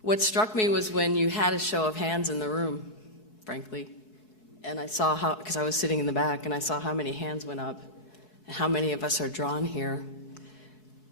What struck me was when you had a show of hands in the room, frankly. And I saw how, because I was sitting in the back, and I saw how many hands went up and how many of us are drawn here.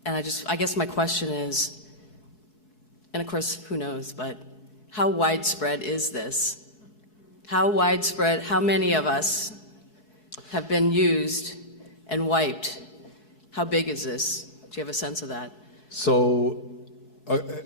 And I guess my question is, and of course, who knows, but how widespread is this? How widespread, how many of us have been used and wiped. How big is this? Do you have a sense of that? So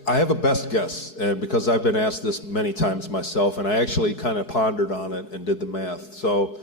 I have a best guess, and because I've been asked this many times myself, and I actually kind of pondered on it and did the math. So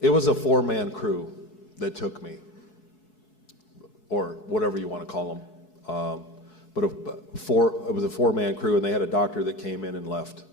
it was a 4-man crew that took me, or whatever you want to call them. But it was a 4-man crew, and they had a doctor that came in and left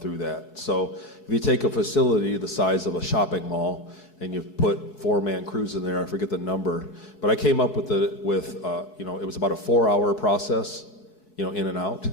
through that. So if you take a facility the size of a shopping mall and you put 4-man crews in there, I forget the number, but I came up with it was about a 4-hour process, in and out.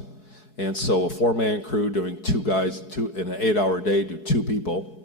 And so a 4-man crew doing two guys, in an 8-hour day, do 2 people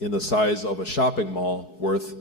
in the size of a shopping mall worth,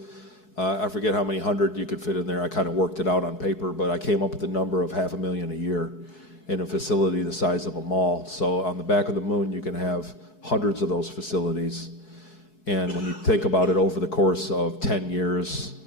I forget how many hundred you could fit in there. I kind of worked it out on paper, but I came up with the number of $500,000 a year in a facility the size of a mall. So on the back of the moon, you can have hundreds of those facilities. And when you think about it over the course of 10 years,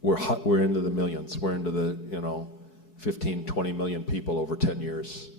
we're into the millions. We're into the, 15, 20 million people over 10 years.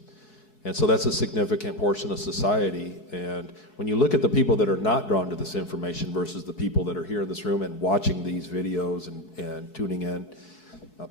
And so that's a significant portion of society. And when you look at the people that are not drawn to this information versus the people that are here in this room and watching these videos and tuning in,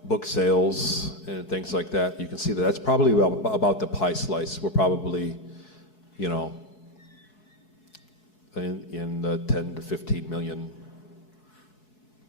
book sales and things like that, you can see that that's probably about the pie slice. We're probably, in the 10 to 15 million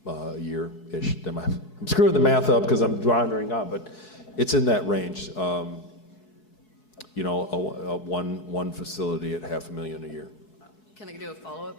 a year-ish. I'm screwing the math up because I'm wandering on, but it's in that range. One facility at $500,000 a year. Can I do a follow-up?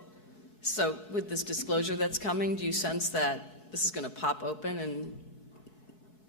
So with this disclosure that's coming, do you sense that this is going to pop open and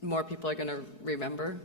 more people are going to remember?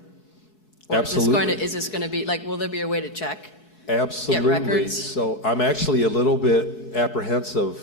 Or Absolutely. Is this going to be, will there be a way to check? Absolutely. Get records? So I'm actually a little bit apprehensive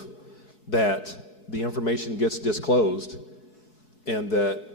that the information gets disclosed and that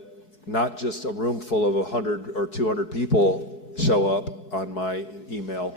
not just a room full of 100 or 200 people show up on my email,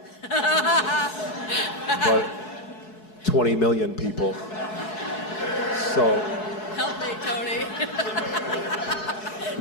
but 20 million people. So Help me, Tony.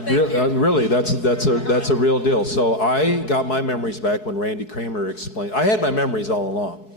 really, that's a real deal. So I got my memories back when Randy Kramer explained. I had my memories all along.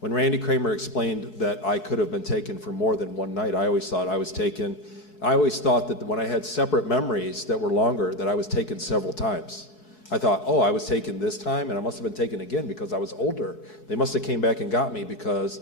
When Randy Kramer explained that I could have been taken for more than one night, I always thought I was taken. I always thought that when I had separate memories that were longer, that I was taken several times. I thought, I was taken this time, and I must have been taken again because I was older. They must have came back and got me because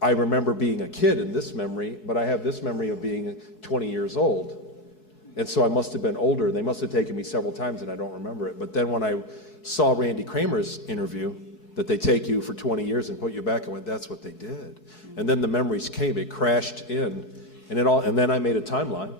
I remember being a kid in this memory, but I have this memory of being 20 years old. And so I must have been older. They must have taken me several times, and I don't remember it. But then when I saw Randy Kramer's interview, that they take you for 20 years and put you back, I went, that's what they did. And then the memories came. It crashed in, and then I made a timeline.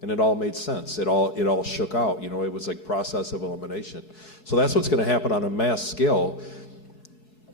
And it all made sense. It all shook out. It was like process of elimination. So that's what's going to happen on a mass scale.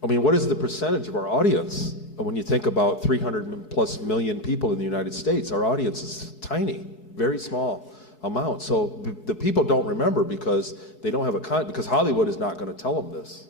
I mean, what is the percentage of our audience? When you think about 300 plus million people in the United States, our audience is tiny, very small amount. So the people don't remember because they don't have because Hollywood is not going to tell them this.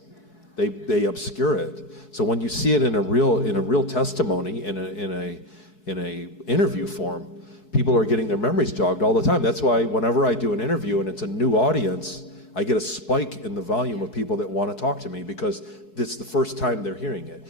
They obscure it. So when you see it in a real testimony, in a interview form, people are getting their memories jogged all the time. That's why whenever I do an interview and it's a new audience, I get a spike in the volume of people that want to talk to me because it's the first time they're hearing it.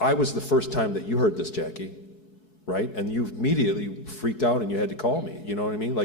I was the first time that you heard this, Jackie, right? And you immediately freaked out and you had to call me. You know what I mean?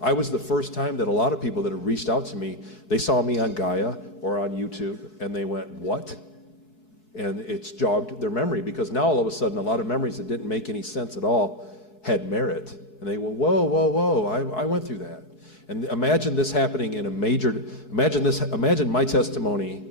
I was the first time that a lot of people that have reached out to me, they saw me on Gaia or on YouTube and they went, what? And it's jogged their memory because now all of a sudden a lot of memories that didn't make any sense at all had merit. And they went, whoa, I went through that. And imagine this happening in imagine my testimony,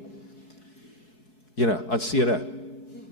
on CNN.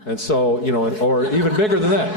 And so, or even bigger than that.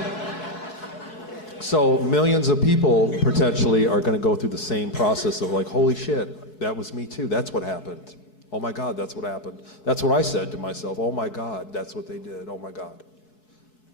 So millions of people potentially are going to go through the same process of holy shit, that was me too. That's what happened. Oh my God, that's what happened. That's what I said to myself. Oh my God, that's what they did. Oh my God.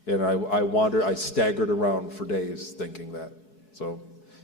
And I staggered around for days thinking that. So,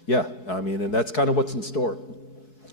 yeah, and that's kind of what's in store.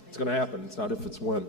It's going to happen. It's not if, it's when.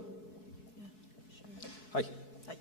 Yeah, sure. Hi. Hi.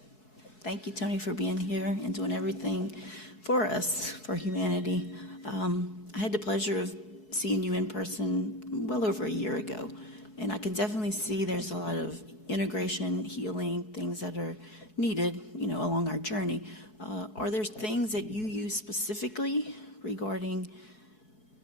Thank you, Tony, for being here and doing everything for us, for humanity. I had the pleasure of seeing you in person well over a year ago, and I can definitely see there's a lot of integration, healing, things that are needed, along our journey. Are there things that you use specifically regarding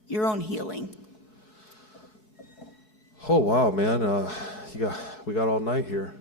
your own healing? Oh wow, man! We got all night here.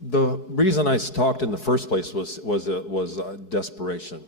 The reason I talked in the first place was desperation.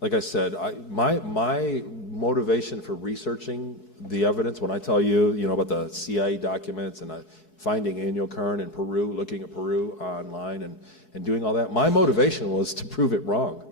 Like I said, my motivation for researching the evidence, when I tell you, about the CIA documents and finding Ennio Kern in Peru, looking at Peru online and doing all that, my motivation was to prove it wrong.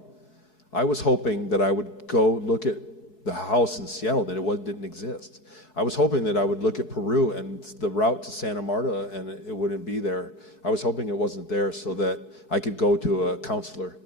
I was hoping that I would go look at the house in Seattle, that it didn't exist. I was hoping that I would look at Peru and the route to Santa Marta and it wouldn't be there. I was hoping it wasn't there so that I could go to a counselor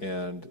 and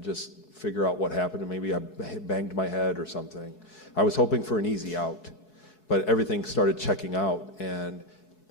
just figure out what happened, and maybe I banged my head or something. I was hoping for an easy out, but everything started checking out, and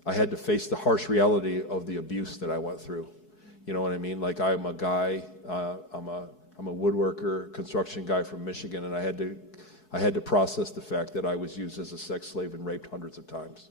I had to face the harsh reality of the abuse that I went through. You know what I mean? Like, I'm a guy, I'm a woodworker, construction guy from Michigan, and I had to process the fact that I was used as a sex slave and raped hundreds of times.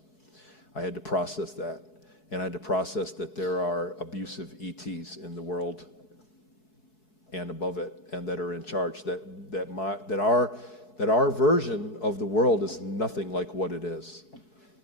I had to process that, and I had to process that there are abusive ETs in the world and above it, and that are in charge. That our version of the world is nothing like what it is.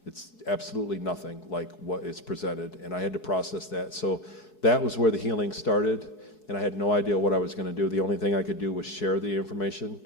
It's absolutely nothing like what is presented, and I had to process that. So that was where the healing started, and I had no idea what I was going to do. The only thing I could do was share the information,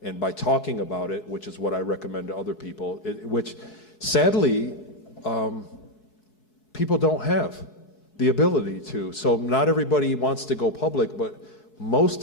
and by talking about it, which is what I recommend to other people, which sadly people don't have the ability to. So not everybody wants to go public, but most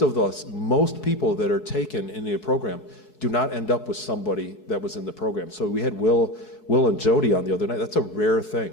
people that are taken in the program do not end up with somebody that was in the program. So we had Will and Jody on the other night. That's a rare thing.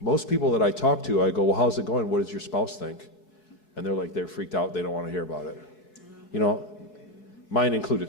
Most people that I talk to, I go, well, how's it going? What does your spouse think? And they're freaked out. They don't want to hear about it. Mine included.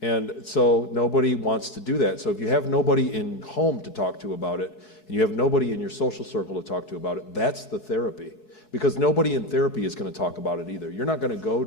And so nobody wants to do that. So if you have nobody in home to talk to about it, and you have nobody in your social circle to talk to about it, that's the therapy. Because nobody in therapy is going to talk about it either. You're not going to go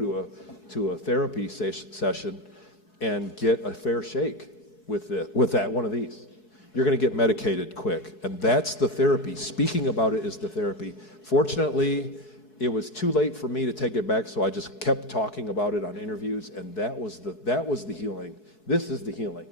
to a therapy session and get a fair shake with one of these. You're going to get medicated quick, and that's the therapy. Speaking about it is the therapy. Fortunately, it was too late for me to take it back, so I just kept talking about it on interviews, and that was the healing. This is the healing.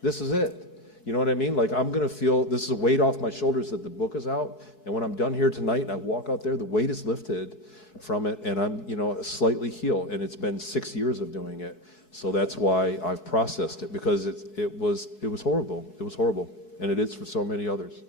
This is it. You know what I mean? Like, I'm going to feel, this is a weight off my shoulders that the book is out, and when I'm done here tonight and I walk out there, the weight is lifted from it, and I'm, slightly healed, and it's been 6 years of doing it. So that's why I've processed it, because it was horrible. It was horrible, and it is for so many others.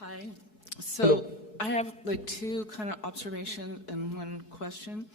Hi. So I have like two kind of observations and one question.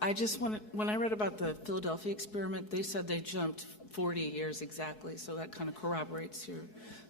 I just wanted, when I read about the Philadelphia experiment, they said they jumped 40 years exactly, so that kind of corroborates your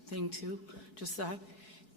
thing too, just that.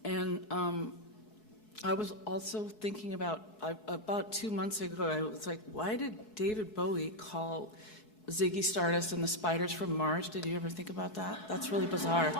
And I was also thinking about 2 months ago, I was like, why did David Bowie call Ziggy Stardust and the Spiders from Mars? Did you ever think about that? That's really bizarre.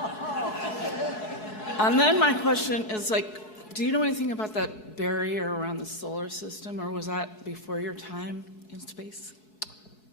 And then my question is, like, do you know anything about that barrier around the solar system, or was that before your time in space?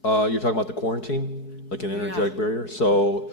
You're talking about the quarantine, like an energetic barrier? So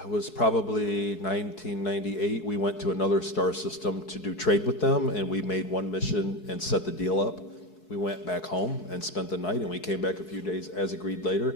it was probably 1998. We went to another star system to do trade with them, and we made one mission and set the deal up. We went back home and spent the night, and we came back a few days as agreed later,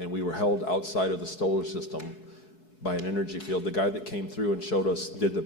and we were held outside of the solar system by an energy field. The guy that came through and showed us, did the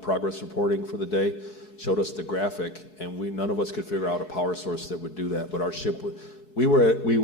progress reporting for the day, showed us the graphic, and none of us could figure out a power source that would do that. But our ship, we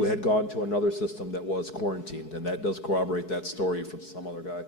had gone to another system that was quarantined, and that does corroborate that story from some other guy.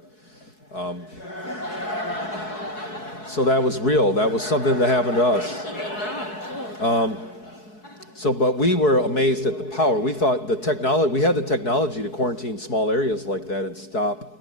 So that was real. That was something that happened to us. But we were amazed at the power. We thought we had the technology to quarantine small areas like that and stop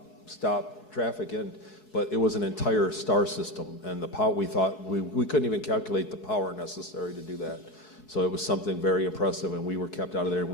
traffic in, but it was an entire star system, and the power, we thought we couldn't even calculate the power necessary to do that. So it was something very impressive, and we were kept out of there.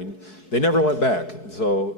They never went back. So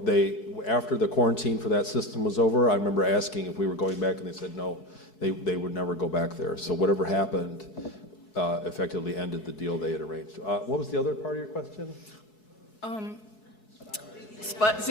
after the quarantine for that system was over, I remember asking if we were going back, and they said no, they would never go back there. So whatever happened effectively ended the deal they had arranged. What was the other part of your question? But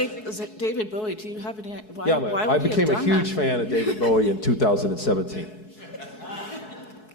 David Bowie, do you have any? I became a huge fan of David Bowie in 2017.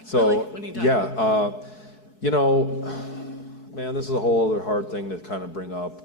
So really? When he died? Man, this is a whole other hard thing to kind of bring up.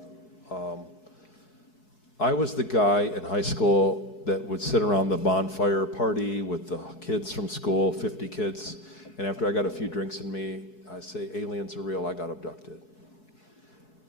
I was the guy in high school that would sit around the bonfire party with the kids from school, 50 kids, and after I got a few drinks in me, I say, aliens are real, I got abducted.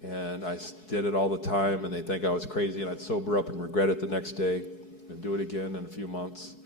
And I did it all the time, and they think I was crazy, and I'd sober up and regret it the next day and do it again in a few months.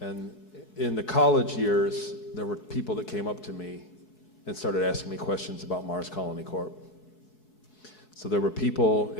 And in the college years, there were people that came up to me and started asking me questions about Mars Colony Corp. So there were people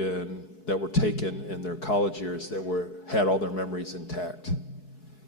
that were taken in their college years that had all their memories intact.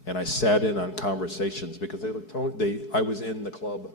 And I sat in on conversations because I was in the club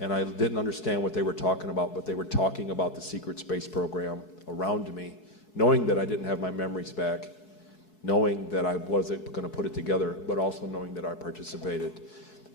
and I didn't understand what they were talking about, but they were talking about the secret space program around me, knowing that I didn't have my memories back, knowing that I wasn't going to put it together, but also knowing that I participated.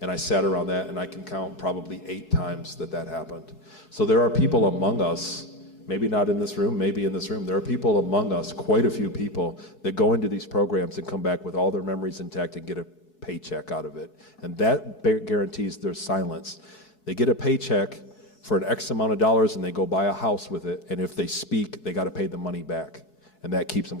And I sat around that, and I can count probably 8 times that happened. So there are people among us, maybe not in this room, maybe in this room, there are people among us, quite a few people, that go into these programs and come back with all their memories intact and get a paycheck out of it. And that guarantees their silence. They get a paycheck for an X amount of dollars, and they go buy a house with it, and if they speak, they got to pay the money back, and that keeps them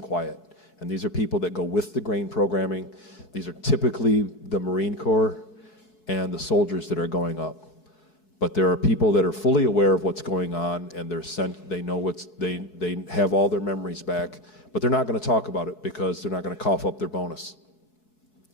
quiet. And these are people that go with the grain programming. These are typically the Marine Corps and the soldiers that are going up. But there are people that are fully aware of what's going on, and they know they have all their memories back, but they're not going to talk about it because they're not going to cough up their bonus.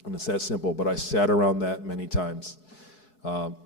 And it's that simple. But I sat around that many times. Not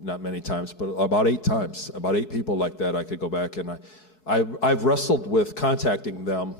many times, but about 8 times. About 8 people like that I could go back, and I've wrestled with contacting them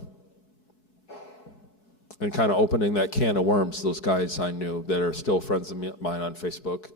and kind of opening that can of worms. Those guys I knew that are still friends of mine on Facebook,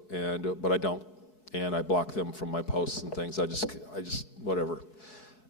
but I don't. And I block them from my posts and things. I just whatever.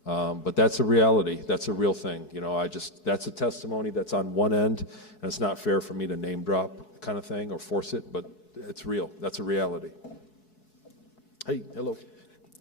But that's a reality. That's a real thing. You know, that's a testimony that's on one end, and it's not fair for me to name drop kind of thing or force it, but it's real. That's a reality. Hey, hello.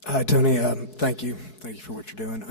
Hi, Tony. Thank you. Thank you for what you're doing.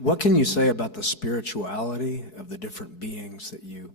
What can you say about the spirituality of the different beings that you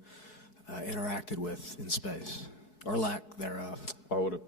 interacted with in space, or lack thereof? Oh, what a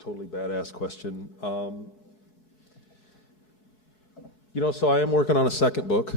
totally badass question. So I am working on a second book,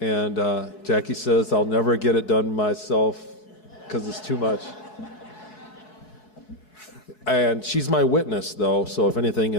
and Jackie says I'll never get it done myself because it's too much. And she's my witness, though, so if anything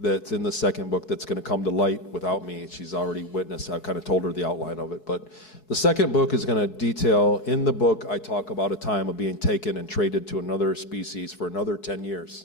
that's in the second book that's going to come to light without me, she's already witnessed. I've kind of told her the outline of it. But the second book is going to detail, in the book, I talk about a time of being taken and traded to another species for another 10 years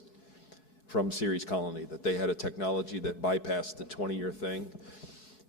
from Ceres Colony, that they had a technology that bypassed the 20-year thing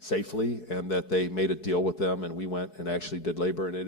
safely, and that they made a deal with them, and we went and actually did labor. And it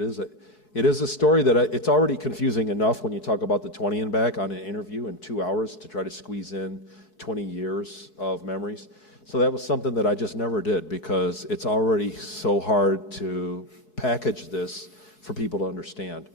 is a story that it's already confusing enough when you talk about the 20 and back on an interview in 2 hours to try to squeeze in 20 years of memories. So that was something that I just never did because it's already so hard to package this for people to understand.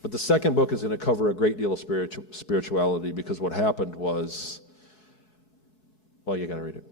But the second book is going to cover a great deal of spirituality because what happened was, well, you got to read it.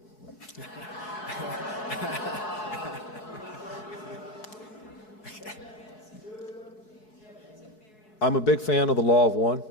I'm a big fan of the law of one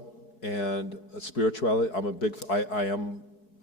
and spirituality.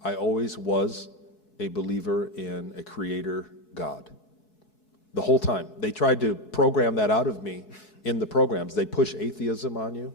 I always was a believer in a creator God. The whole time. They tried to program that out of me in the programs. They push atheism on you.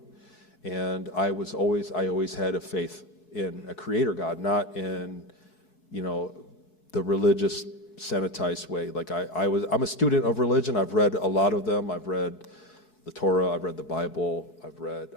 And I always had a faith in a creator God, not in, the religious sanitized way. Like I'm a student of religion. I've read a lot of them. I've read the Torah, I've read the Bible,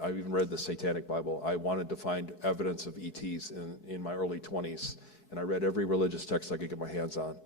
I've even read the Satanic Bible. I wanted to find evidence of ETs in my early 20s, and I read every religious text I could get my hands on.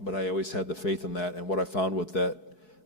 But I always had the faith in that, and what I found was that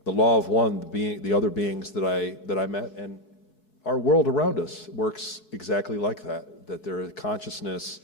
the law of one, the other beings that I met, and our world around us works exactly like that. That their consciousness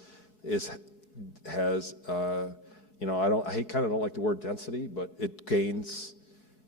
has I kind of don't like the word density, but it gains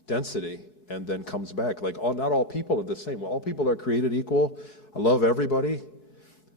density and then comes back. Like, not all people are the same. All people are created equal. I love everybody,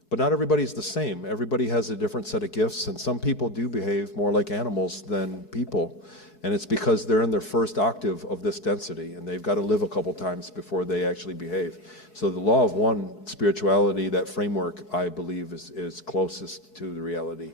but not everybody's the same. Everybody has a different set of gifts, and some people do behave more like animals than people. And it's because they're in their first octave of this density, and they've got to live a couple times before they actually behave. So the law of one spirituality, that framework, I believe, is closest to the reality.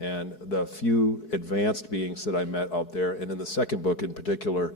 And the few advanced beings that I met out there, and in the second book in particular,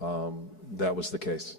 that was the case.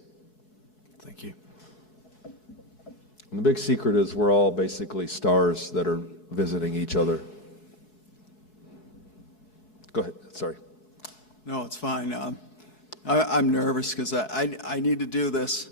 Thank you. And the big secret is we're all basically stars that are visiting each other. Go ahead, sorry. No, it's fine. I'm nervous because I need to do this,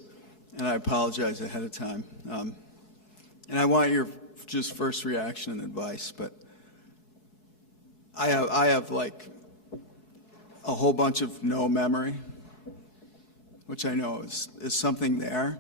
and I apologize ahead of time. And I want your just first reaction and advice, but I have like a whole bunch of no memory, which I know is something there.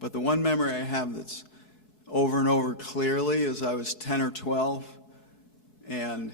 But the one memory I have that's over and over clearly is I was 10 or 12, and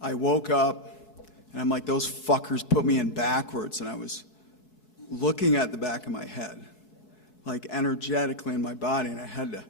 I woke up, and I'm like, those fuckers put me in backwards, and I was looking at the back of my head, like energetically in my body, and I had to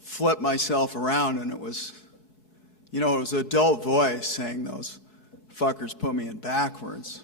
flip myself around, and it was, it was an adult voice saying those fuckers put me in backwards.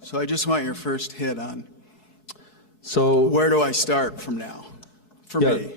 So I just want your first hit on where do I start from now? For me,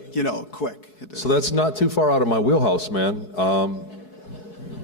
quick. So that's not too far out of my wheelhouse, man.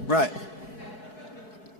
Right.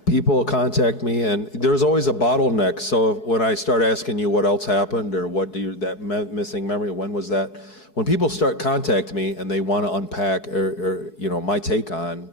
People contact me, and there's always a bottleneck. So when I start asking you what else happened, or what do you, that missing memory, when was that? When people start contacting me and they want to unpack or my take on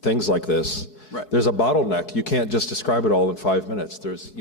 things like this, right. There's a bottleneck. You can't just describe it all in 5 minutes. There's,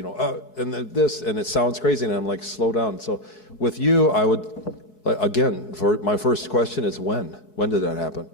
and this, and it sounds crazy, and I'm like, slow down. So with you, I would, again, for my first question is when? When did that happen?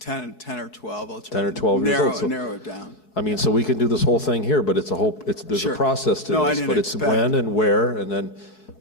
10 or 12. I'll try 10 or 12 years old. So, narrow it down. I mean, so we can do this whole thing here, but there's Sure. a process to this, but it's when and where, and then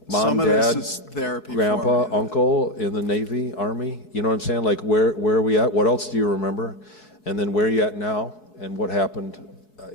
mom, Some of dad, this is therapy grandpa, for me. uncle in the Navy, Army. You know what I'm saying? Like, where are we at? What else do you remember? And then where are you at now? And what happened?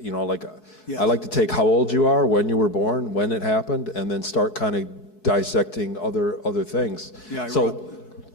Yes. I like to take how old you are, when you were born, when it happened, and then start kind of dissecting other things. Yeah,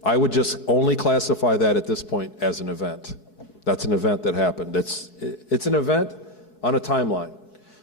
I would just only classify that at this point as an event. That's an event that happened. It's an event on a timeline.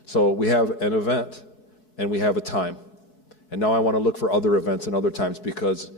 So we have an event and we have a time. And now I want to look for other events and other times, because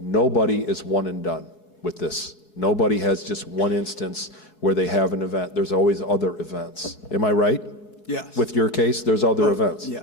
nobody is one and done with this. Nobody has just one instance where they have an event. There's always other events. Am I right? Yes. With your case, there's other events. Yeah.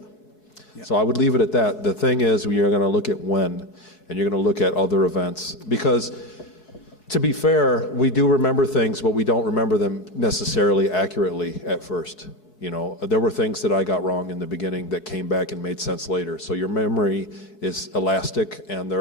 So I would leave it at that. The thing is, you're going to look at when, and you're going to look at other events. Because, to be fair, we do remember things, but we don't remember them necessarily accurately at first. There were things that I got wrong in the beginning that came back and made sense later. So your memory is elastic, and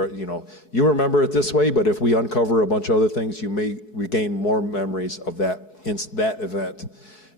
you remember it this way, but if we uncover a bunch of other things, you may regain more memories of that event.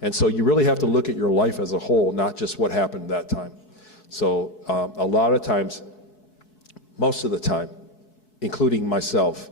And so you really have to look at your life as a whole, not just what happened that time. So a lot of times, most of the time, including myself,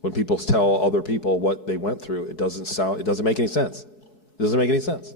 when people tell other people what they went through, it doesn't make any sense. It doesn't make any sense.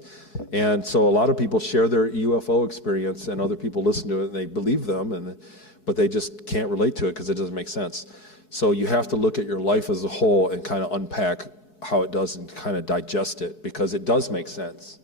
And so a lot of people share their UFO experience, and other people listen to it and they believe them, but they just can't relate to it because it doesn't make sense. So you have to look at your life as a whole and kind of unpack how it does and kind of digest it, because it does make sense.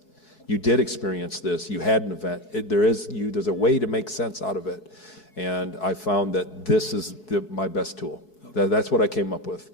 You did experience this. You had an event. There's a way to make sense out of it. And I found that this is my best tool. That's what I came up with.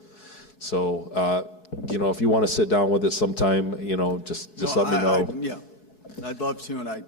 So, if you want to sit down with it sometime, just let me know. Yeah, I'd love to, and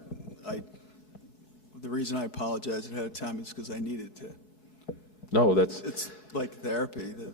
the reason I apologize ahead of time is because I needed to. No, it's like therapy to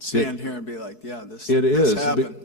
stand here and be like, yeah, this happened.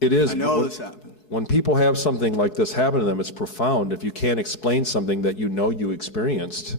It is. I know this happened. When people have something like this happen to them, it's profound. If you can't explain something that you experienced,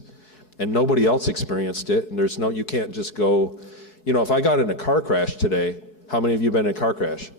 and nobody else experienced it, and you can't just go, if I got in a car crash today. How many of you have been in a car crash?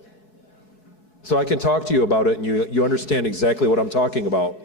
So I can talk to you about it, and you understand exactly what I'm talking about.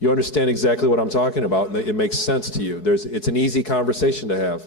You understand exactly what I'm talking about, and it makes sense to you. It's an easy conversation to have.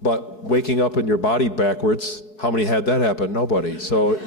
But waking up in your body backwards, how many had that happen? Nobody. So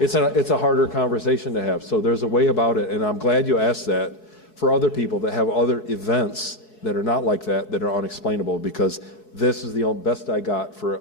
it's a harder conversation to have. So there's a way about it, and I'm glad you asked that for other people that have other events that are not like that are unexplainable, because this is the best I got for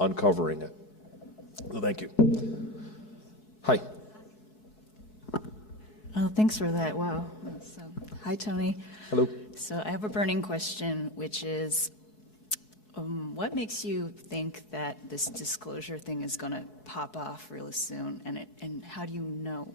uncovering it. So thank you. Hi. Oh, thanks for that. Wow. So, hi, Tony. Hello. So I have a burning question, which is, what makes you think that this disclosure thing is going to pop off really soon? And how do you know?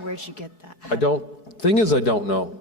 Where'd you get that? I don't know.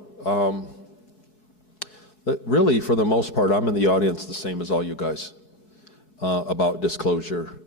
Really, for the most part, I'm in the audience the same as all you guys about disclosure.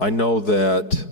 I know that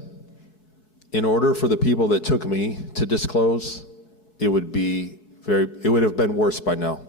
in order for the people that took me to disclose, it would have been worse by now.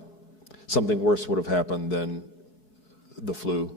Something worse would have happened than the flu.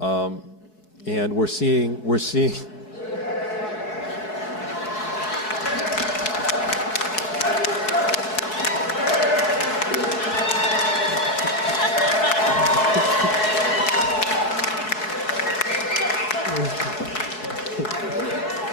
And we're seeing.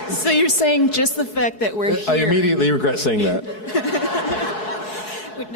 So you're saying just the fact that we're here. I immediately regret saying that.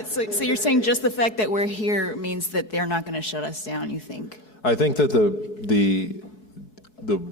So you're saying just the fact that we're here means that they're not going to shut us down, you think? I think that the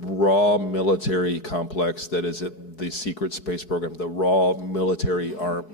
raw military complex that is at the secret space program, the raw military arm,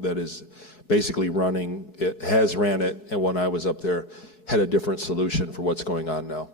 that is basically running it, has ran it, and when I was up there, had a different solution for what's going on now.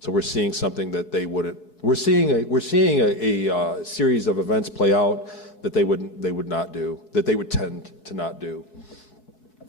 So we're seeing something that they wouldn't. We're seeing a series of events play out that they would not do, that they would tend to not do.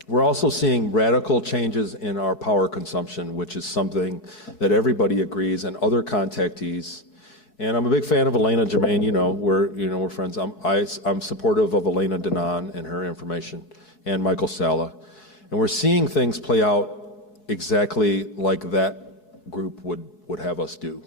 We're also seeing radical changes in our power consumption, which is something that everybody agrees, and other contactees. And I'm a big fan of Elena Germain. We're friends. I'm supportive of Elena Denon and her information, and Michael Sala. And we're seeing things play out exactly like that group would have us do.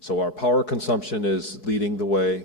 So our power consumption is leading the way.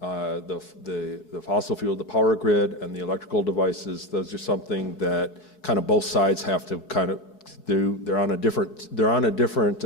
The fossil fuel, the power grid, and the electrical devices, those are something that kind of both sides have to kind of do. They're on a different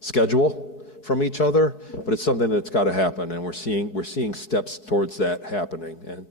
schedule from each other, but it's something that's got to happen, and we're seeing steps towards that happening. And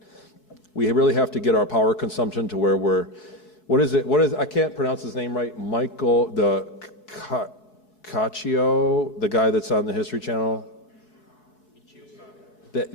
we really have to get our power consumption to where I can't pronounce his name right. Michael Caccio, the guy that's on the History Channel.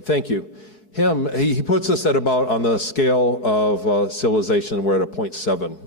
Thank you. He puts us at about, on the scale of civilization, we're at a 0.7.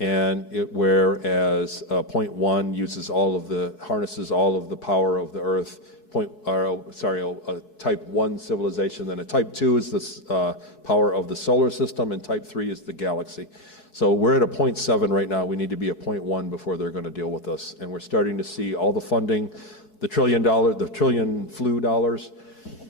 And whereas 0.1 harnesses all of the power of the Earth. A type 1 civilization, then a type 2 is the power of the solar system, and type 3 is the galaxy. So we're at a 0.7 right now. We need to be a 0.1 before they're going to deal with us. And we're starting to see all the funding, the trillion flu dollars,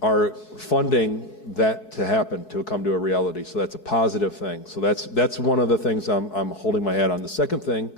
are funding that to happen, to come to a reality. So that's a positive thing. So that's one of the things I'm holding my hat on. The second thing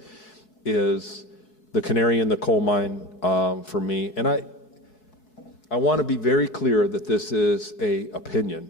is the canary in the coal mine for me. And I want to be very clear that this is a opinion,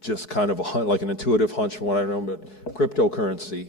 just kind of like an intuitive hunch from what I know, but cryptocurrency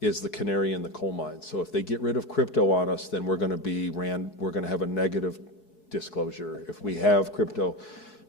is the canary in the coal mine. So if they get rid of crypto on us, then we're going to have a negative disclosure if we have crypto.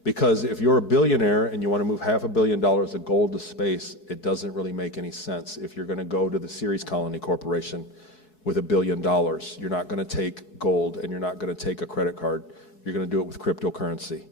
Because if you're a billionaire and you want to move $500 million of gold to space, it doesn't really make any sense. If you're going to go to the Ceres Colony Corporation with $1 billion, you're not going to take gold and you're not going to take a credit card. You're going to do it with cryptocurrency.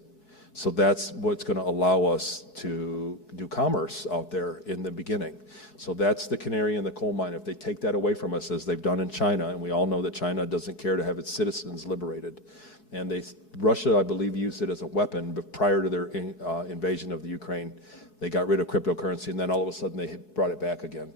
So that's what's going to allow us to do commerce out there in the beginning. So that's the canary in the coal mine. If they take that away from us, as they've done in China, and we all know that China doesn't care to have its citizens liberated. And Russia, I believe, used it as a weapon, but prior to their invasion of the Ukraine, they got rid of cryptocurrency, and then all of a sudden they brought it back again.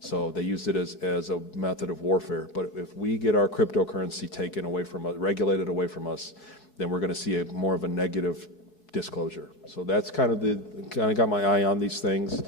So they used it as a method of warfare. But if we get our cryptocurrency taken away from us, regulated away from us, then we're going to see more of a negative disclosure. So that's kind of got my eye on these things.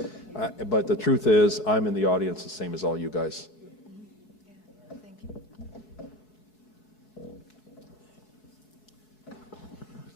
But the truth is, I'm in the audience the same as all you guys.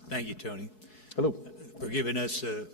Thank you, Tony. Hello. For giving us a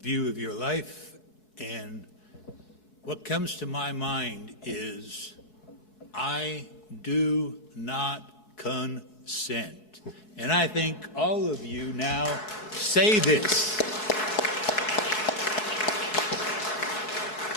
view of your life. And what comes to my mind is, I do not consent. And I think all of you now say this.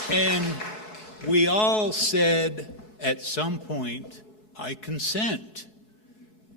And we all said at some point, I consent.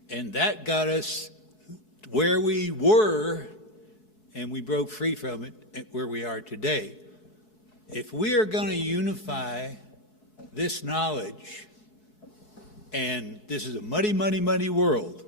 And that got us where we were and we broke free from it at where we are today. If we are going to unify this knowledge, and this is a muddy, muddy, muddy world,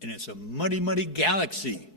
and it's a muddy, muddy galaxy,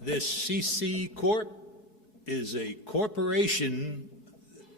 this CC Corp is a corporation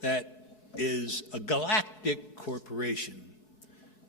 that is a galactic corporation.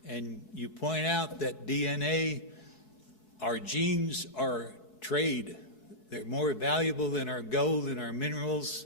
And you point out that DNA, our genes are trade. They're more valuable than our gold and our minerals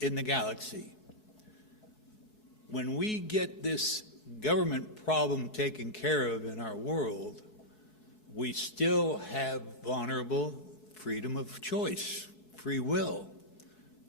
in the galaxy. When we get this government problem taken care of in our world, we still have vulnerable freedom of choice, free will.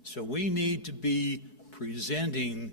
So we need to be presenting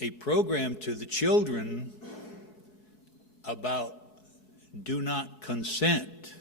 a program to the children about do not consent,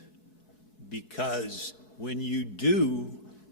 because when you do,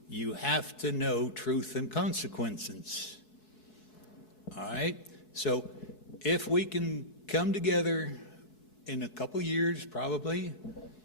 you have to know truth and consequences. All right? So if we can come together in a couple years, probably,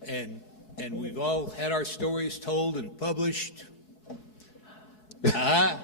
and we've all had our stories told and published, that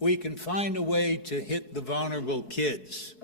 we can find a way to hit the vulnerable kids.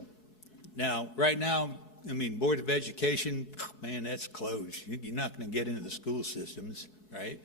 Now, right now, I mean, Board of Education, man, that's closed. You're not going to get into the school systems, right?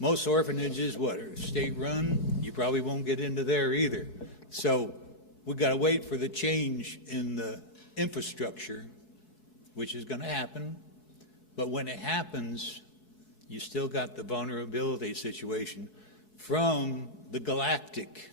Most orphanages, are state-run? You probably won't get into there either. So we've got to wait for the change in the infrastructure, which is going to happen. But when it happens, you still got the vulnerability situation from the galactic.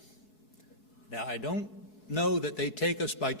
Now, I don't know that they take us by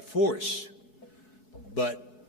force,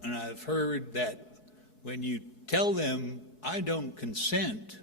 and I've heard that when you tell them, I don't consent,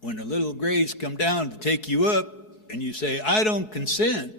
when the little grays come down to take you up and you say, I don't consent,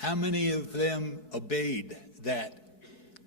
how many of them obeyed that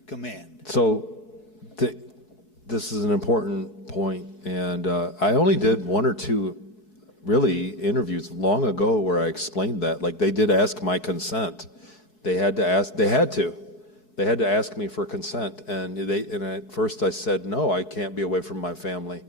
command? So this is an important point, and I only did one or two really interviews long ago where I explained that. Like, they did ask my consent. They had to ask me for consent, and at first I said, no, I can't be away from my family.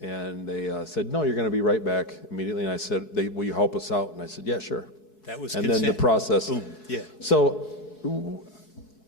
And they said, no, you're going to be right back immediately. And I said, will you help us out? And I said, yeah, sure. That was and consent. Then the process. Boom. Yeah. So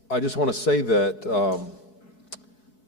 I just want to say that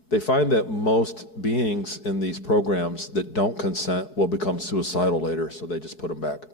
they find that most beings in these programs that don't consent will become suicidal later, so they just put them back.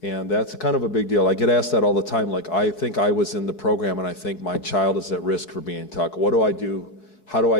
And that's kind of a big deal. I get asked that all the time. Like, I think I was in the program and I think my child is at risk for being tucked. What do I do? How do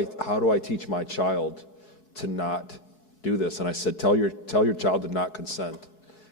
I teach my child to not do this? And I said, tell your child to not consent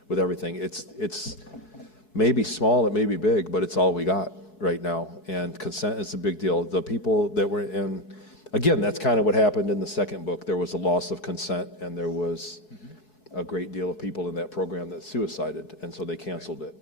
with everything. It's maybe small, it may be big, but it's all we got right now. And consent is a big deal. The people that were in, again, that's kind of what happened in the second book. There was a loss of consent, and there was a great deal of people in that program that suicided, and so they canceled it.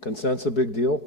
Consent's a big deal.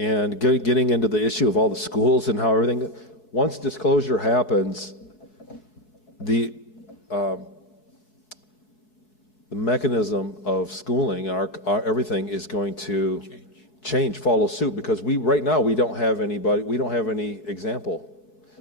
And getting into the issue of all the schools and how everything, once disclosure happens, the mechanism of schooling, our everything is going to change, follow suit, because right now we don't have any example.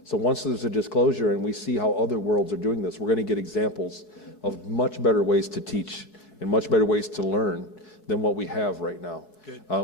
So once there's a disclosure and we see how other worlds are doing this, we're going to get examples of much better ways to teach and much better ways to learn than what we have right now.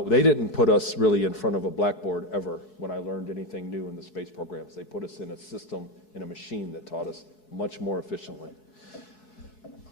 They didn't put us really in front of a blackboard ever when I learned anything new in the space programs. They put us in a system, in a machine that taught us much more efficiently.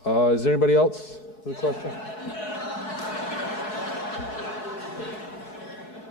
Is there anybody else with a question?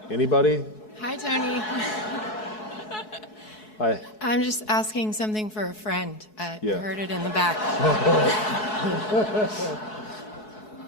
Anybody? Hi, Tony. Hi. I'm just asking something for a friend. I heard it in the back.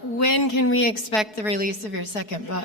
When can we expect the release of your second book?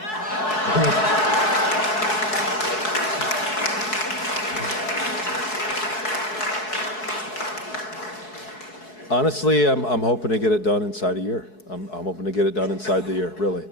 Honestly, I'm hoping to get it done inside a year. I'm hoping to get it done inside the year, really.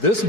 This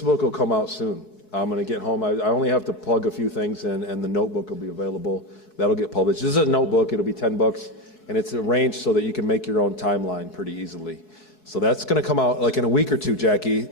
book will come out soon. I'm going to get home. I only have to plug a few things in, and the notebook will be available. That'll get published. This is a notebook. It'll be $10, and it's arranged so that you can make your own timeline pretty easily. So that's going to come out like in a week or two, Jackie.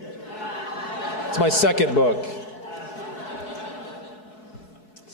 It's my second book.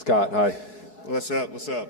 Scott, hi. What's up? What's up?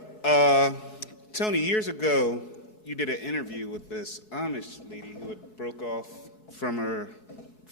Tony, years ago, you did an interview with this Amish lady who had broke off from the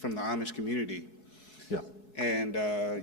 Amish community. Yeah. And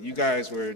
you guys were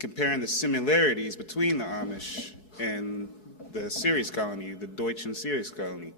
comparing the similarities between the Amish and the Ceres Colony, the Deutsch and Ceres Colony.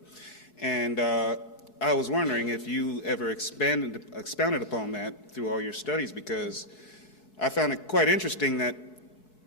And I was wondering if you ever expounded upon that through all your studies, because I found it quite interesting that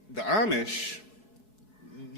the Amish,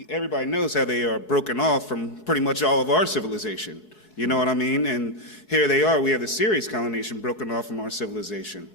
everybody knows how they are broken off from pretty much all of our civilization. You know what I mean? And here they are, we have the Ceres Colony broken off from our civilization.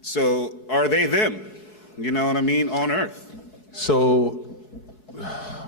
So are they them? You know what I mean? On Earth. So,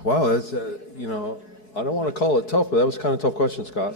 wow, that's, you know, I don't want to call it tough, but that was kind of a tough question, Scott.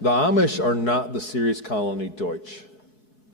The Amish are not the Ceres Colony Deutsch.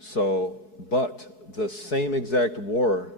So, but the same exact war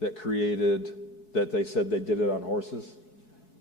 that they said they did it on horses,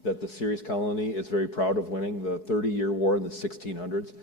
that the Ceres Colony is very proud of winning, the 30-year war in the 1600s.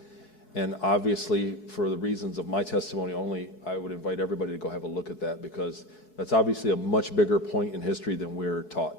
And obviously, for the reasons of my testimony only, I would invite everybody to go have a look at that, because that's obviously a much bigger point in history than we're taught.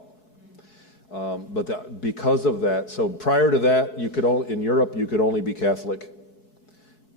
Because of that, so prior to that, in Europe, you could only be Catholic,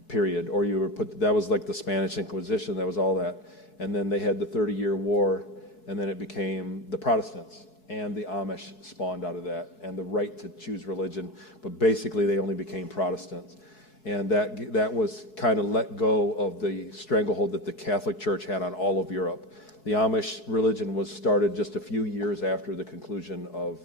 period. Or you were that was like the Spanish Inquisition, that was all that. And then they had the 30-year war, and then it became the Protestants. And the Amish spawned out of that, and the right to choose religion. But basically, they only became Protestants. And that was kind of let go of the stranglehold that the Catholic Church had on all of Europe. The Amish religion was started just a few years after the conclusion of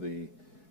the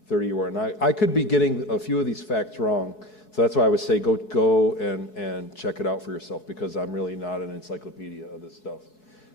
30-year war. And I could be getting a few of these facts wrong, so that's why I would say go and check it out for yourself, because I'm really not an encyclopedia of this stuff.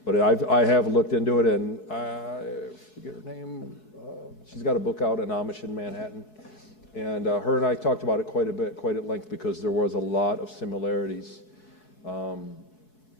But I have looked into it, and I forget her name. She's got a book out, An Amish in Manhattan. And her and I talked about it quite at length, because there was a lot of similarities.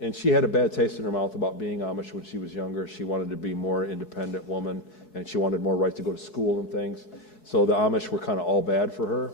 And she had a bad taste in her mouth about being Amish when she was younger. She wanted to be more independent woman, and she wanted more right to go to school and things. So the Amish were kind of all bad for her.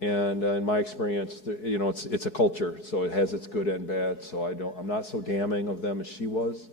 And in my experience, you know, it's a culture, so it has its good and bad. So I'm not so damning of them as she was,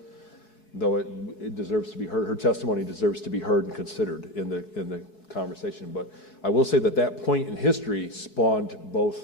though it deserves to be heard. Her testimony deserves to be heard and considered in the conversation. But I will say that point in history spawned both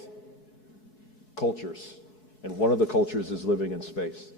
cultures, and one of the cultures is living in space.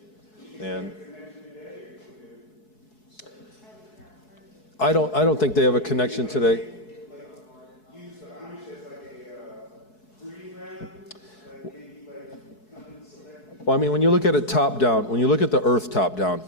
And I don't think they have a connection today. Well, I mean, when you look at it top down, when you look at the Earth top down,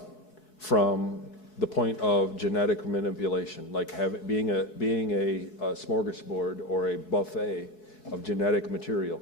from the point of genetic manipulation, like being a smorgasbord or a buffet of genetic material.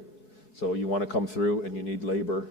So you want to come through and you need labor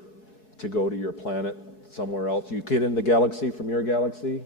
to go to your planet somewhere else. You get in the galaxy from your galaxy.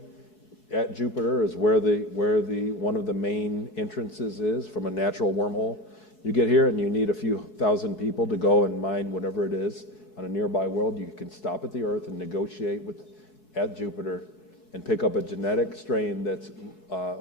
At Jupiter is where one of the main entrances is from a natural wormhole. You get here and you need a few thousand people to go and mine whatever it is on a nearby world. You can stop at the Earth and negotiate at Jupiter and pick up a genetic strain that's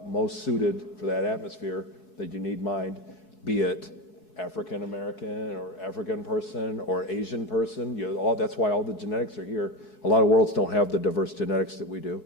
most suited for that atmosphere that you need mined, be it African American or African person or Asian person. That's why all the genetics are here. A lot of worlds don't have the diverse genetics that we do.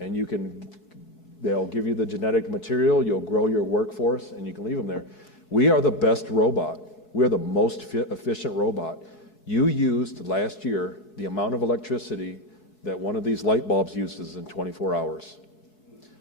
And they'll give you the genetic material, you'll grow your workforce, and you can leave them there. We are the best robot. We're the most efficient robot. You used last year the amount of electricity that one of these light bulbs uses in 24 hours.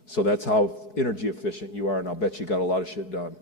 So that's how energy efficient you are, and I'll bet you got a lot of shit done.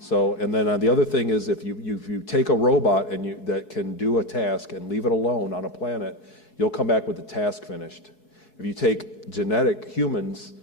So, and then the other thing is, if you take a robot that can do a task and leave it alone on a planet, you'll come back with the task finished. If you take genetic humans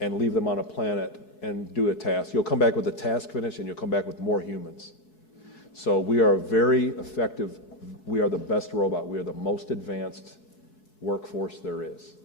and leave them on a planet and do a task, you'll come back with the task finished, and you'll come back with more humans. So we are very effective. We are the best robot. We are the most advanced workforce there is,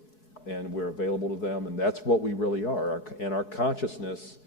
and we're available to them, and that's what we really are. And our consciousness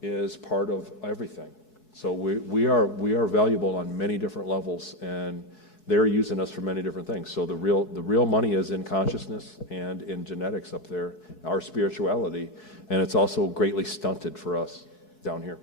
is part of everything. So we are valuable on many different levels, and they're using us for many different things. So the real money is in consciousness and in genetics up there, our spirituality, and it's also greatly stunted for us down here.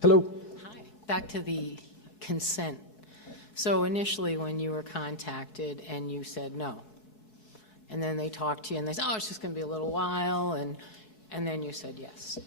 Hello. Hi. Back to the consent. So initially, when you were contacted and you said no, and then they talked to you and they said, oh, it's just going to be a little while, and then you said yes.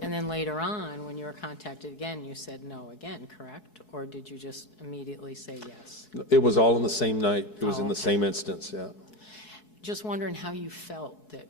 And then later on, when you were contacted again, you said no again, correct? Or did you just immediately say yes? It was all in the same night. It was in the same instance, yeah. Just wondering how you felt that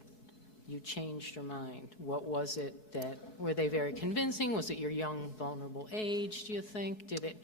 you changed your mind. What was it that, were they very convincing? Was it your young, vulnerable age, do you think? Did it,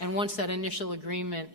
and once that initial agreement,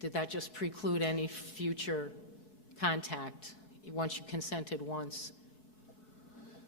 did that just preclude any future contact? Once you consented once,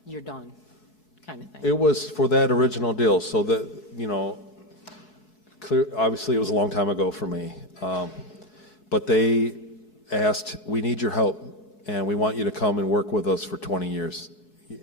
you're done, kind of thing. It was for that original deal, so that, you know, obviously it was a long time ago for me, but they asked, we need your help, and we want you to come and work with us for 20 years.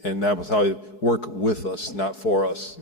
And that was how they work with us, not for us.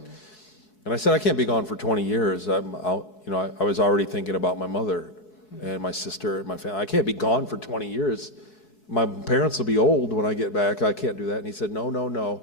And I said, I can't be gone for 20 years. I'm out, you know, I was already thinking about my mother and my sister and my family. I can't be gone for 20 years. My parents will be old when I get back. I can't do that. And he said, no, no, no.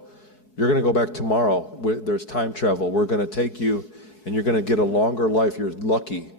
You're going to go back tomorrow. There's time travel. We're going to take you, and you're going to get a longer life. You're lucky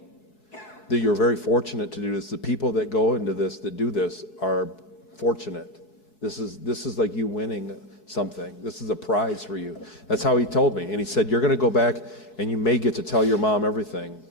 that you're very fortunate to do this. The people that go into this, that do this, are fortunate. This is like you winning something. This is a prize for you. That's how he told me. And he said, you're going to go back, and you may get to tell your mom everything.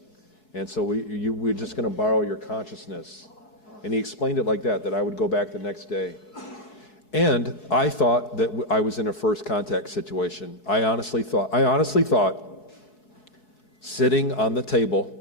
And so we're just going to borrow your consciousness. And he explained it like that I would go back the next day. And I thought that I was in a first contact situation. I honestly thought sitting on the table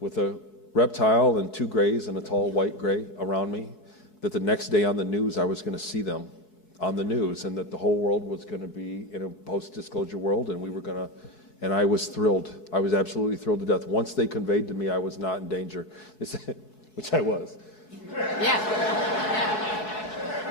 with a reptile and two grays and a tall white gray around me, that the next day on the news I was going to see them on the news, and that the whole world was going to be in a post-disclosure world, and we were going to, and I was thrilled. I was absolutely thrilled to death. Once they conveyed to me I was not in danger, they said, which I was. Yeah.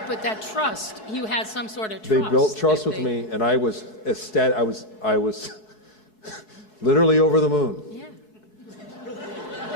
But that trust, you had some sort of trust. They built trust with me, and I was ecstatic. I was literally over the moon. Yeah.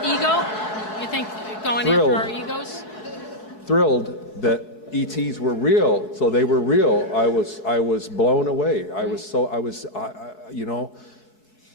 Ego? You think going after our egos? Thrilled that ETs were real, so they were real. I was blown away. You know,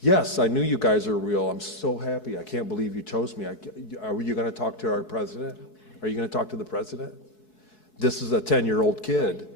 yes, I knew you guys are real. I'm so happy. I can't believe you chose me. Are you going to talk to our president? Are you going to talk to the president? This is a 10-year-old kid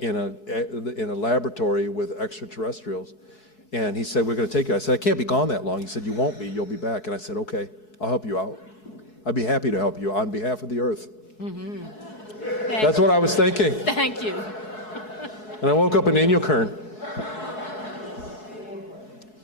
in a laboratory with extraterrestrials. And he said, we're going to take you. I said, I can't be gone that long. He said, you won't be. You'll be back. And I said, okay, I'll help you out. I'd be happy to help you on behalf of the earth. Mm-hmm. That's what I was thinking. Thank you. And I woke up in Inyokern.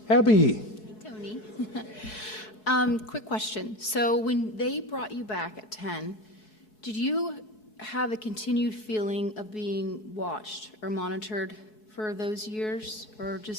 Happy. Tony. Quick question. So when they brought you back at 10, did you have a continued feeling of being watched or monitored for those years, or do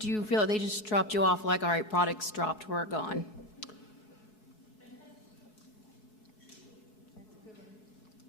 you feel they just dropped you off like, all right, products dropped, we're gone?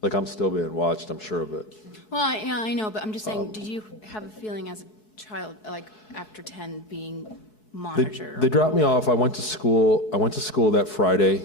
Like I'm still being watched, I'm sure of it. Well, I know, but I'm just saying, did you have a feeling as a child, like after 10, being monitored? They dropped me off. I went to school that Friday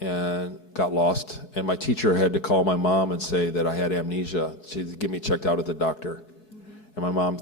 and got lost. And my teacher had to call my mom and say that I had amnesia. She'd get me checked out at the doctor. Mm-hmm. And my mom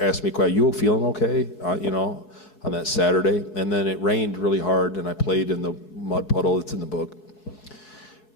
asked me, "Are you feeling okay?" You know, on that Saturday. And then it rained really hard, and I played in the mud puddle. It's in the book.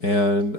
And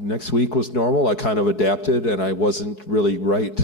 next week was normal. I kind of adapted, and I wasn't really right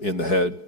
in the head.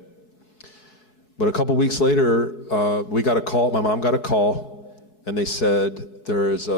But a couple weeks later, we got a call. My mom got a call, and they said there was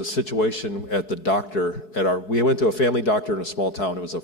a situation at the doctor we went to a family doctor in a small town. It was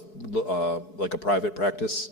like a private practice,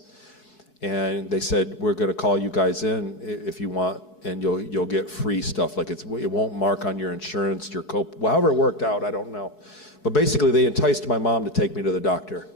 and they said, we're going to call you guys in if you want, and you'll get free stuff. Like it won't mark on your insurance, your however it worked out, I don't know. But basically, they enticed my mom to take me to the doctor.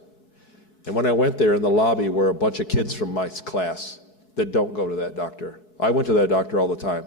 And when I went there, in the lobby were a bunch of kids from my class that don't go to that doctor. I went to that doctor all the time.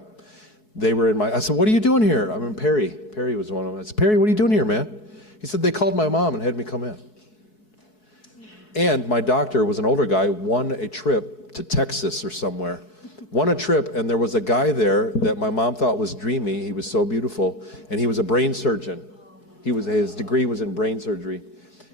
They were I said, what are you doing here? I'm in Perry. Perry was one of them. I said, Perry, what are you doing here, man? He said, they called my mom and had me come in. And my doctor was an older guy, won a trip to Texas or somewhere. Won a trip, and there was a guy there that my mom thought was dreamy. He was so beautiful, and he was a brain surgeon. His degree was in brain surgery,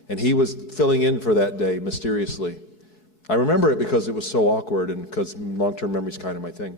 and he was filling in for that day mysteriously. I remember it because it was so awkward, and because long-term memory is kind of my thing.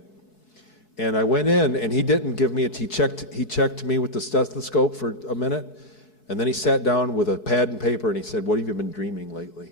And I went in, and he didn't give me he checked me with the stethoscope for a minute, and then he sat down with a pad and paper, and he said, "What have you been dreaming lately?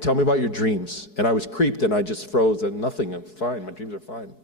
Tell me about your dreams." And I was creeped, and I just froze, and nothing, I'm fine, my dreams are fine.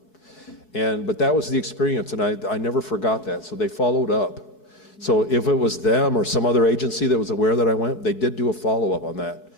But that was the experience, and I never forgot that, so they followed up. So if it was them or some other agency that was aware that I went, they did do a follow-up on that.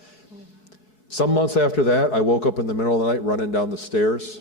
Some months after that, I woke up in the middle of the night running down the stairs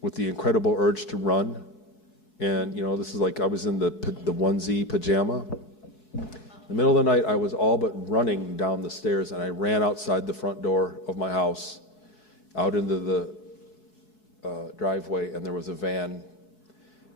with the incredible urge to run. And, this is like I was in the onesie pajama. In the middle of the night, I was all but running down the stairs, and I ran outside the front door of my house, out into the driveway, and there was a van,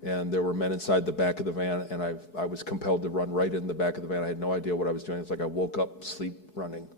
and there were men inside the back of the van, and I was compelled to run right in the back of the van. I had no idea what I was doing. It's like I woke up, sleep, running.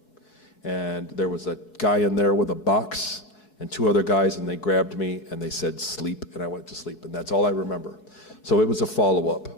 And there was a guy in there with a box and two other guys, and they grabbed me, and they said, "Sleep," and I went to sleep, and that's all I remember. So it was a follow-up.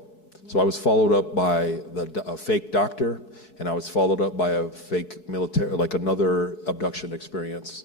So I was followed up by a fake doctor, and I was followed up by a fake military, like another abduction experience.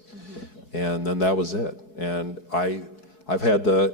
And then that was it. And I've had a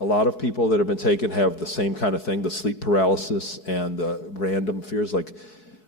lot of people that have been taken have the same kind of thing, the sleep paralysis and the random fears, like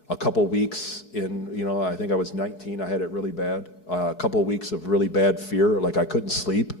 a couple weeks in, I think I was 19, I had it really bad. A couple weeks of really bad fear, like I couldn't sleep.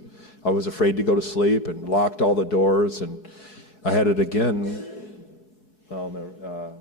I was afraid to go to sleep and locked all the doors, and I had it again. I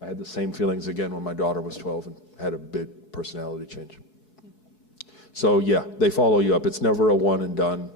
had the same feelings again when my daughter was 12 and had a big personality change. So yeah, they follow you up. It's never a one and done.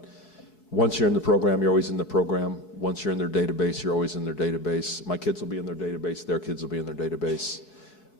Once you're in the program, you're always in the program. Once you're in their database, you're always in their database. My kids will be in their database. Their kids will be in their database.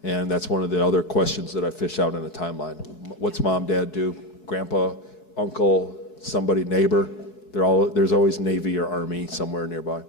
And that's one of the other questions that I fish out in a timeline. What's mom, dad do? Grandpa, uncle, somebody, neighbor? There's always Navy or Army somewhere nearby.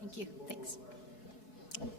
Thank you. Thanks.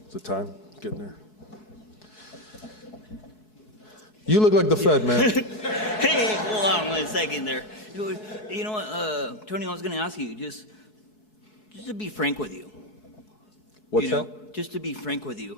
Is it time? Getting there. You look like the Fed, man. Hey, hold on a second there. You know what, Tony, I was going to ask you, just to be frank with you. What's that? Just to be frank with you.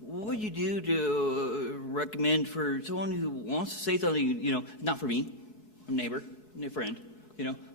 What would you do to recommend for someone who wants to say something, not for me, a neighbor, a friend,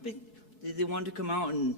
but they want to come out and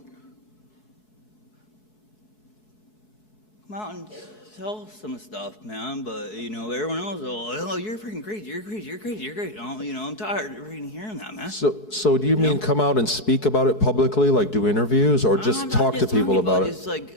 tell some stuff, man, but, everyone else, oh, you're freaking crazy, you're crazy. I'm tired of hearing that, man. So do you mean come out and speak about it publicly, like do interviews, or just talk to people about it? It's like,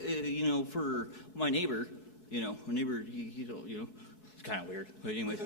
for my neighbor, he it's kind of weird, but anyways,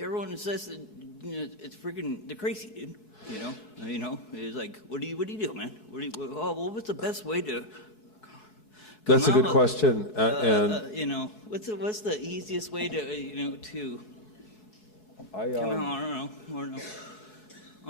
everyone says that, it's freaking, they're crazy, dude, it's like, what do you do, man? What's the best way to... That's a good question. What's the easiest way to I don't know.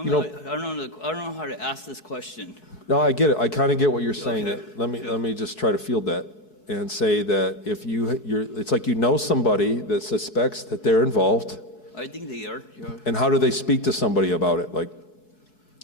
I don't know how to ask this question. No, I get it. I kind of get what you're saying. Okay. Let me just try to field that and say that if it's like somebody that suspects that they're involved. I think they are. Yeah. And how do they speak to somebody about it? Like,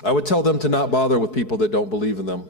I would tell them to not bother with people that don't believe in them.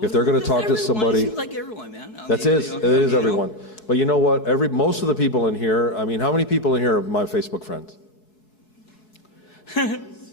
If they're going to talk to somebody, it's like everyone, man. It is everyone. But you know what? Most of the people in here. I mean, how many people in here are my Facebook friends?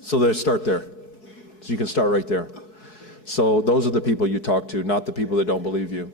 So they start there. So you can start right there. So those are the people you talk to, not the people that don't believe you.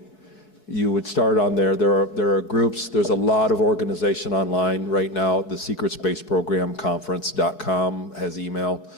You would start on there. There are groups. There's a lot of organization online right now. The Secret Space Program Conference.com has email.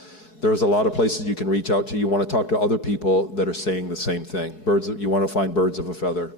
There's a lot of places you can reach out to. You want to talk to other people that are saying the same thing. You want to find birds of a feather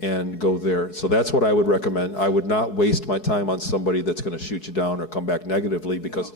and go there. So that's what I would recommend. I would not waste my time on somebody that's going to shoot you down or come back negatively, because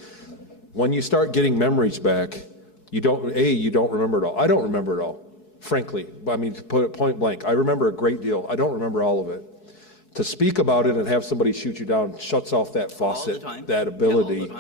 when you start getting memories back, you don't remember it all. I don't remember it all, frankly. I mean, to put it point blank, I remember a great deal. I don't remember all of it. To speak about it and have somebody shoot you down shuts off that faucet, that ability.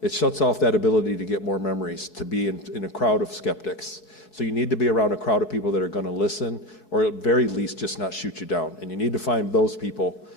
It shuts off that ability to get more memories, to be in a crowd of skeptics. So you need to be around a crowd of people that are going to listen, or at very least just not shoot you down. And you need to find those people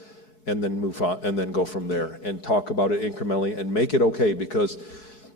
and then move on and then go from there and talk about it incrementally and make it okay. Because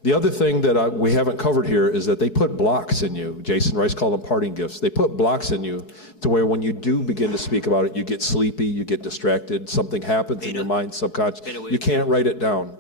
the other thing that we haven't covered here is that they put blocks in you. Jason Rice called them parting gifts. They put blocks in you to where when you do begin to speak about it, you get sleepy, you get distracted, something happens in your mind, subconscious. You can't write it down.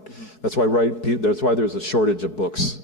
That's why there's a shortage of books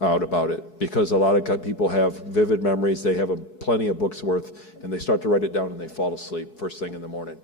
out about it, because a lot of people have vivid memories. They have plenty of books worth, and they start to write it down and they fall asleep first thing in the morning.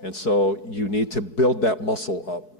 And so you need to build that muscle up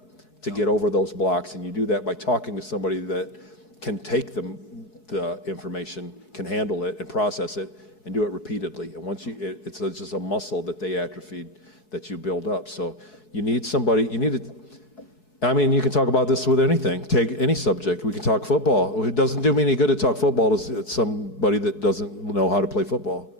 to get over those blocks, and you do that by talking to somebody that can take the information, can handle it and process it, and do it repeatedly. And once it's just a muscle that they atrophied that you build up. So you need somebody. You can talk about this with anything. Take any subject. We can talk football. It doesn't do me any good to talk football to somebody that doesn't know how to play football.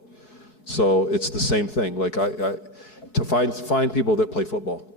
So it's the same thing. Like to find people that play football.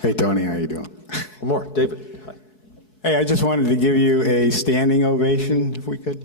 Hey, Tony, how you doing? One more, David. Hi. Hey, I just wanted to give you a standing ovation, if we could.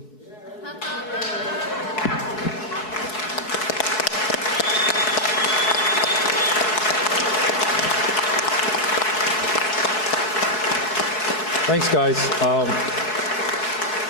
Thanks, guys.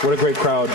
What a great crowd.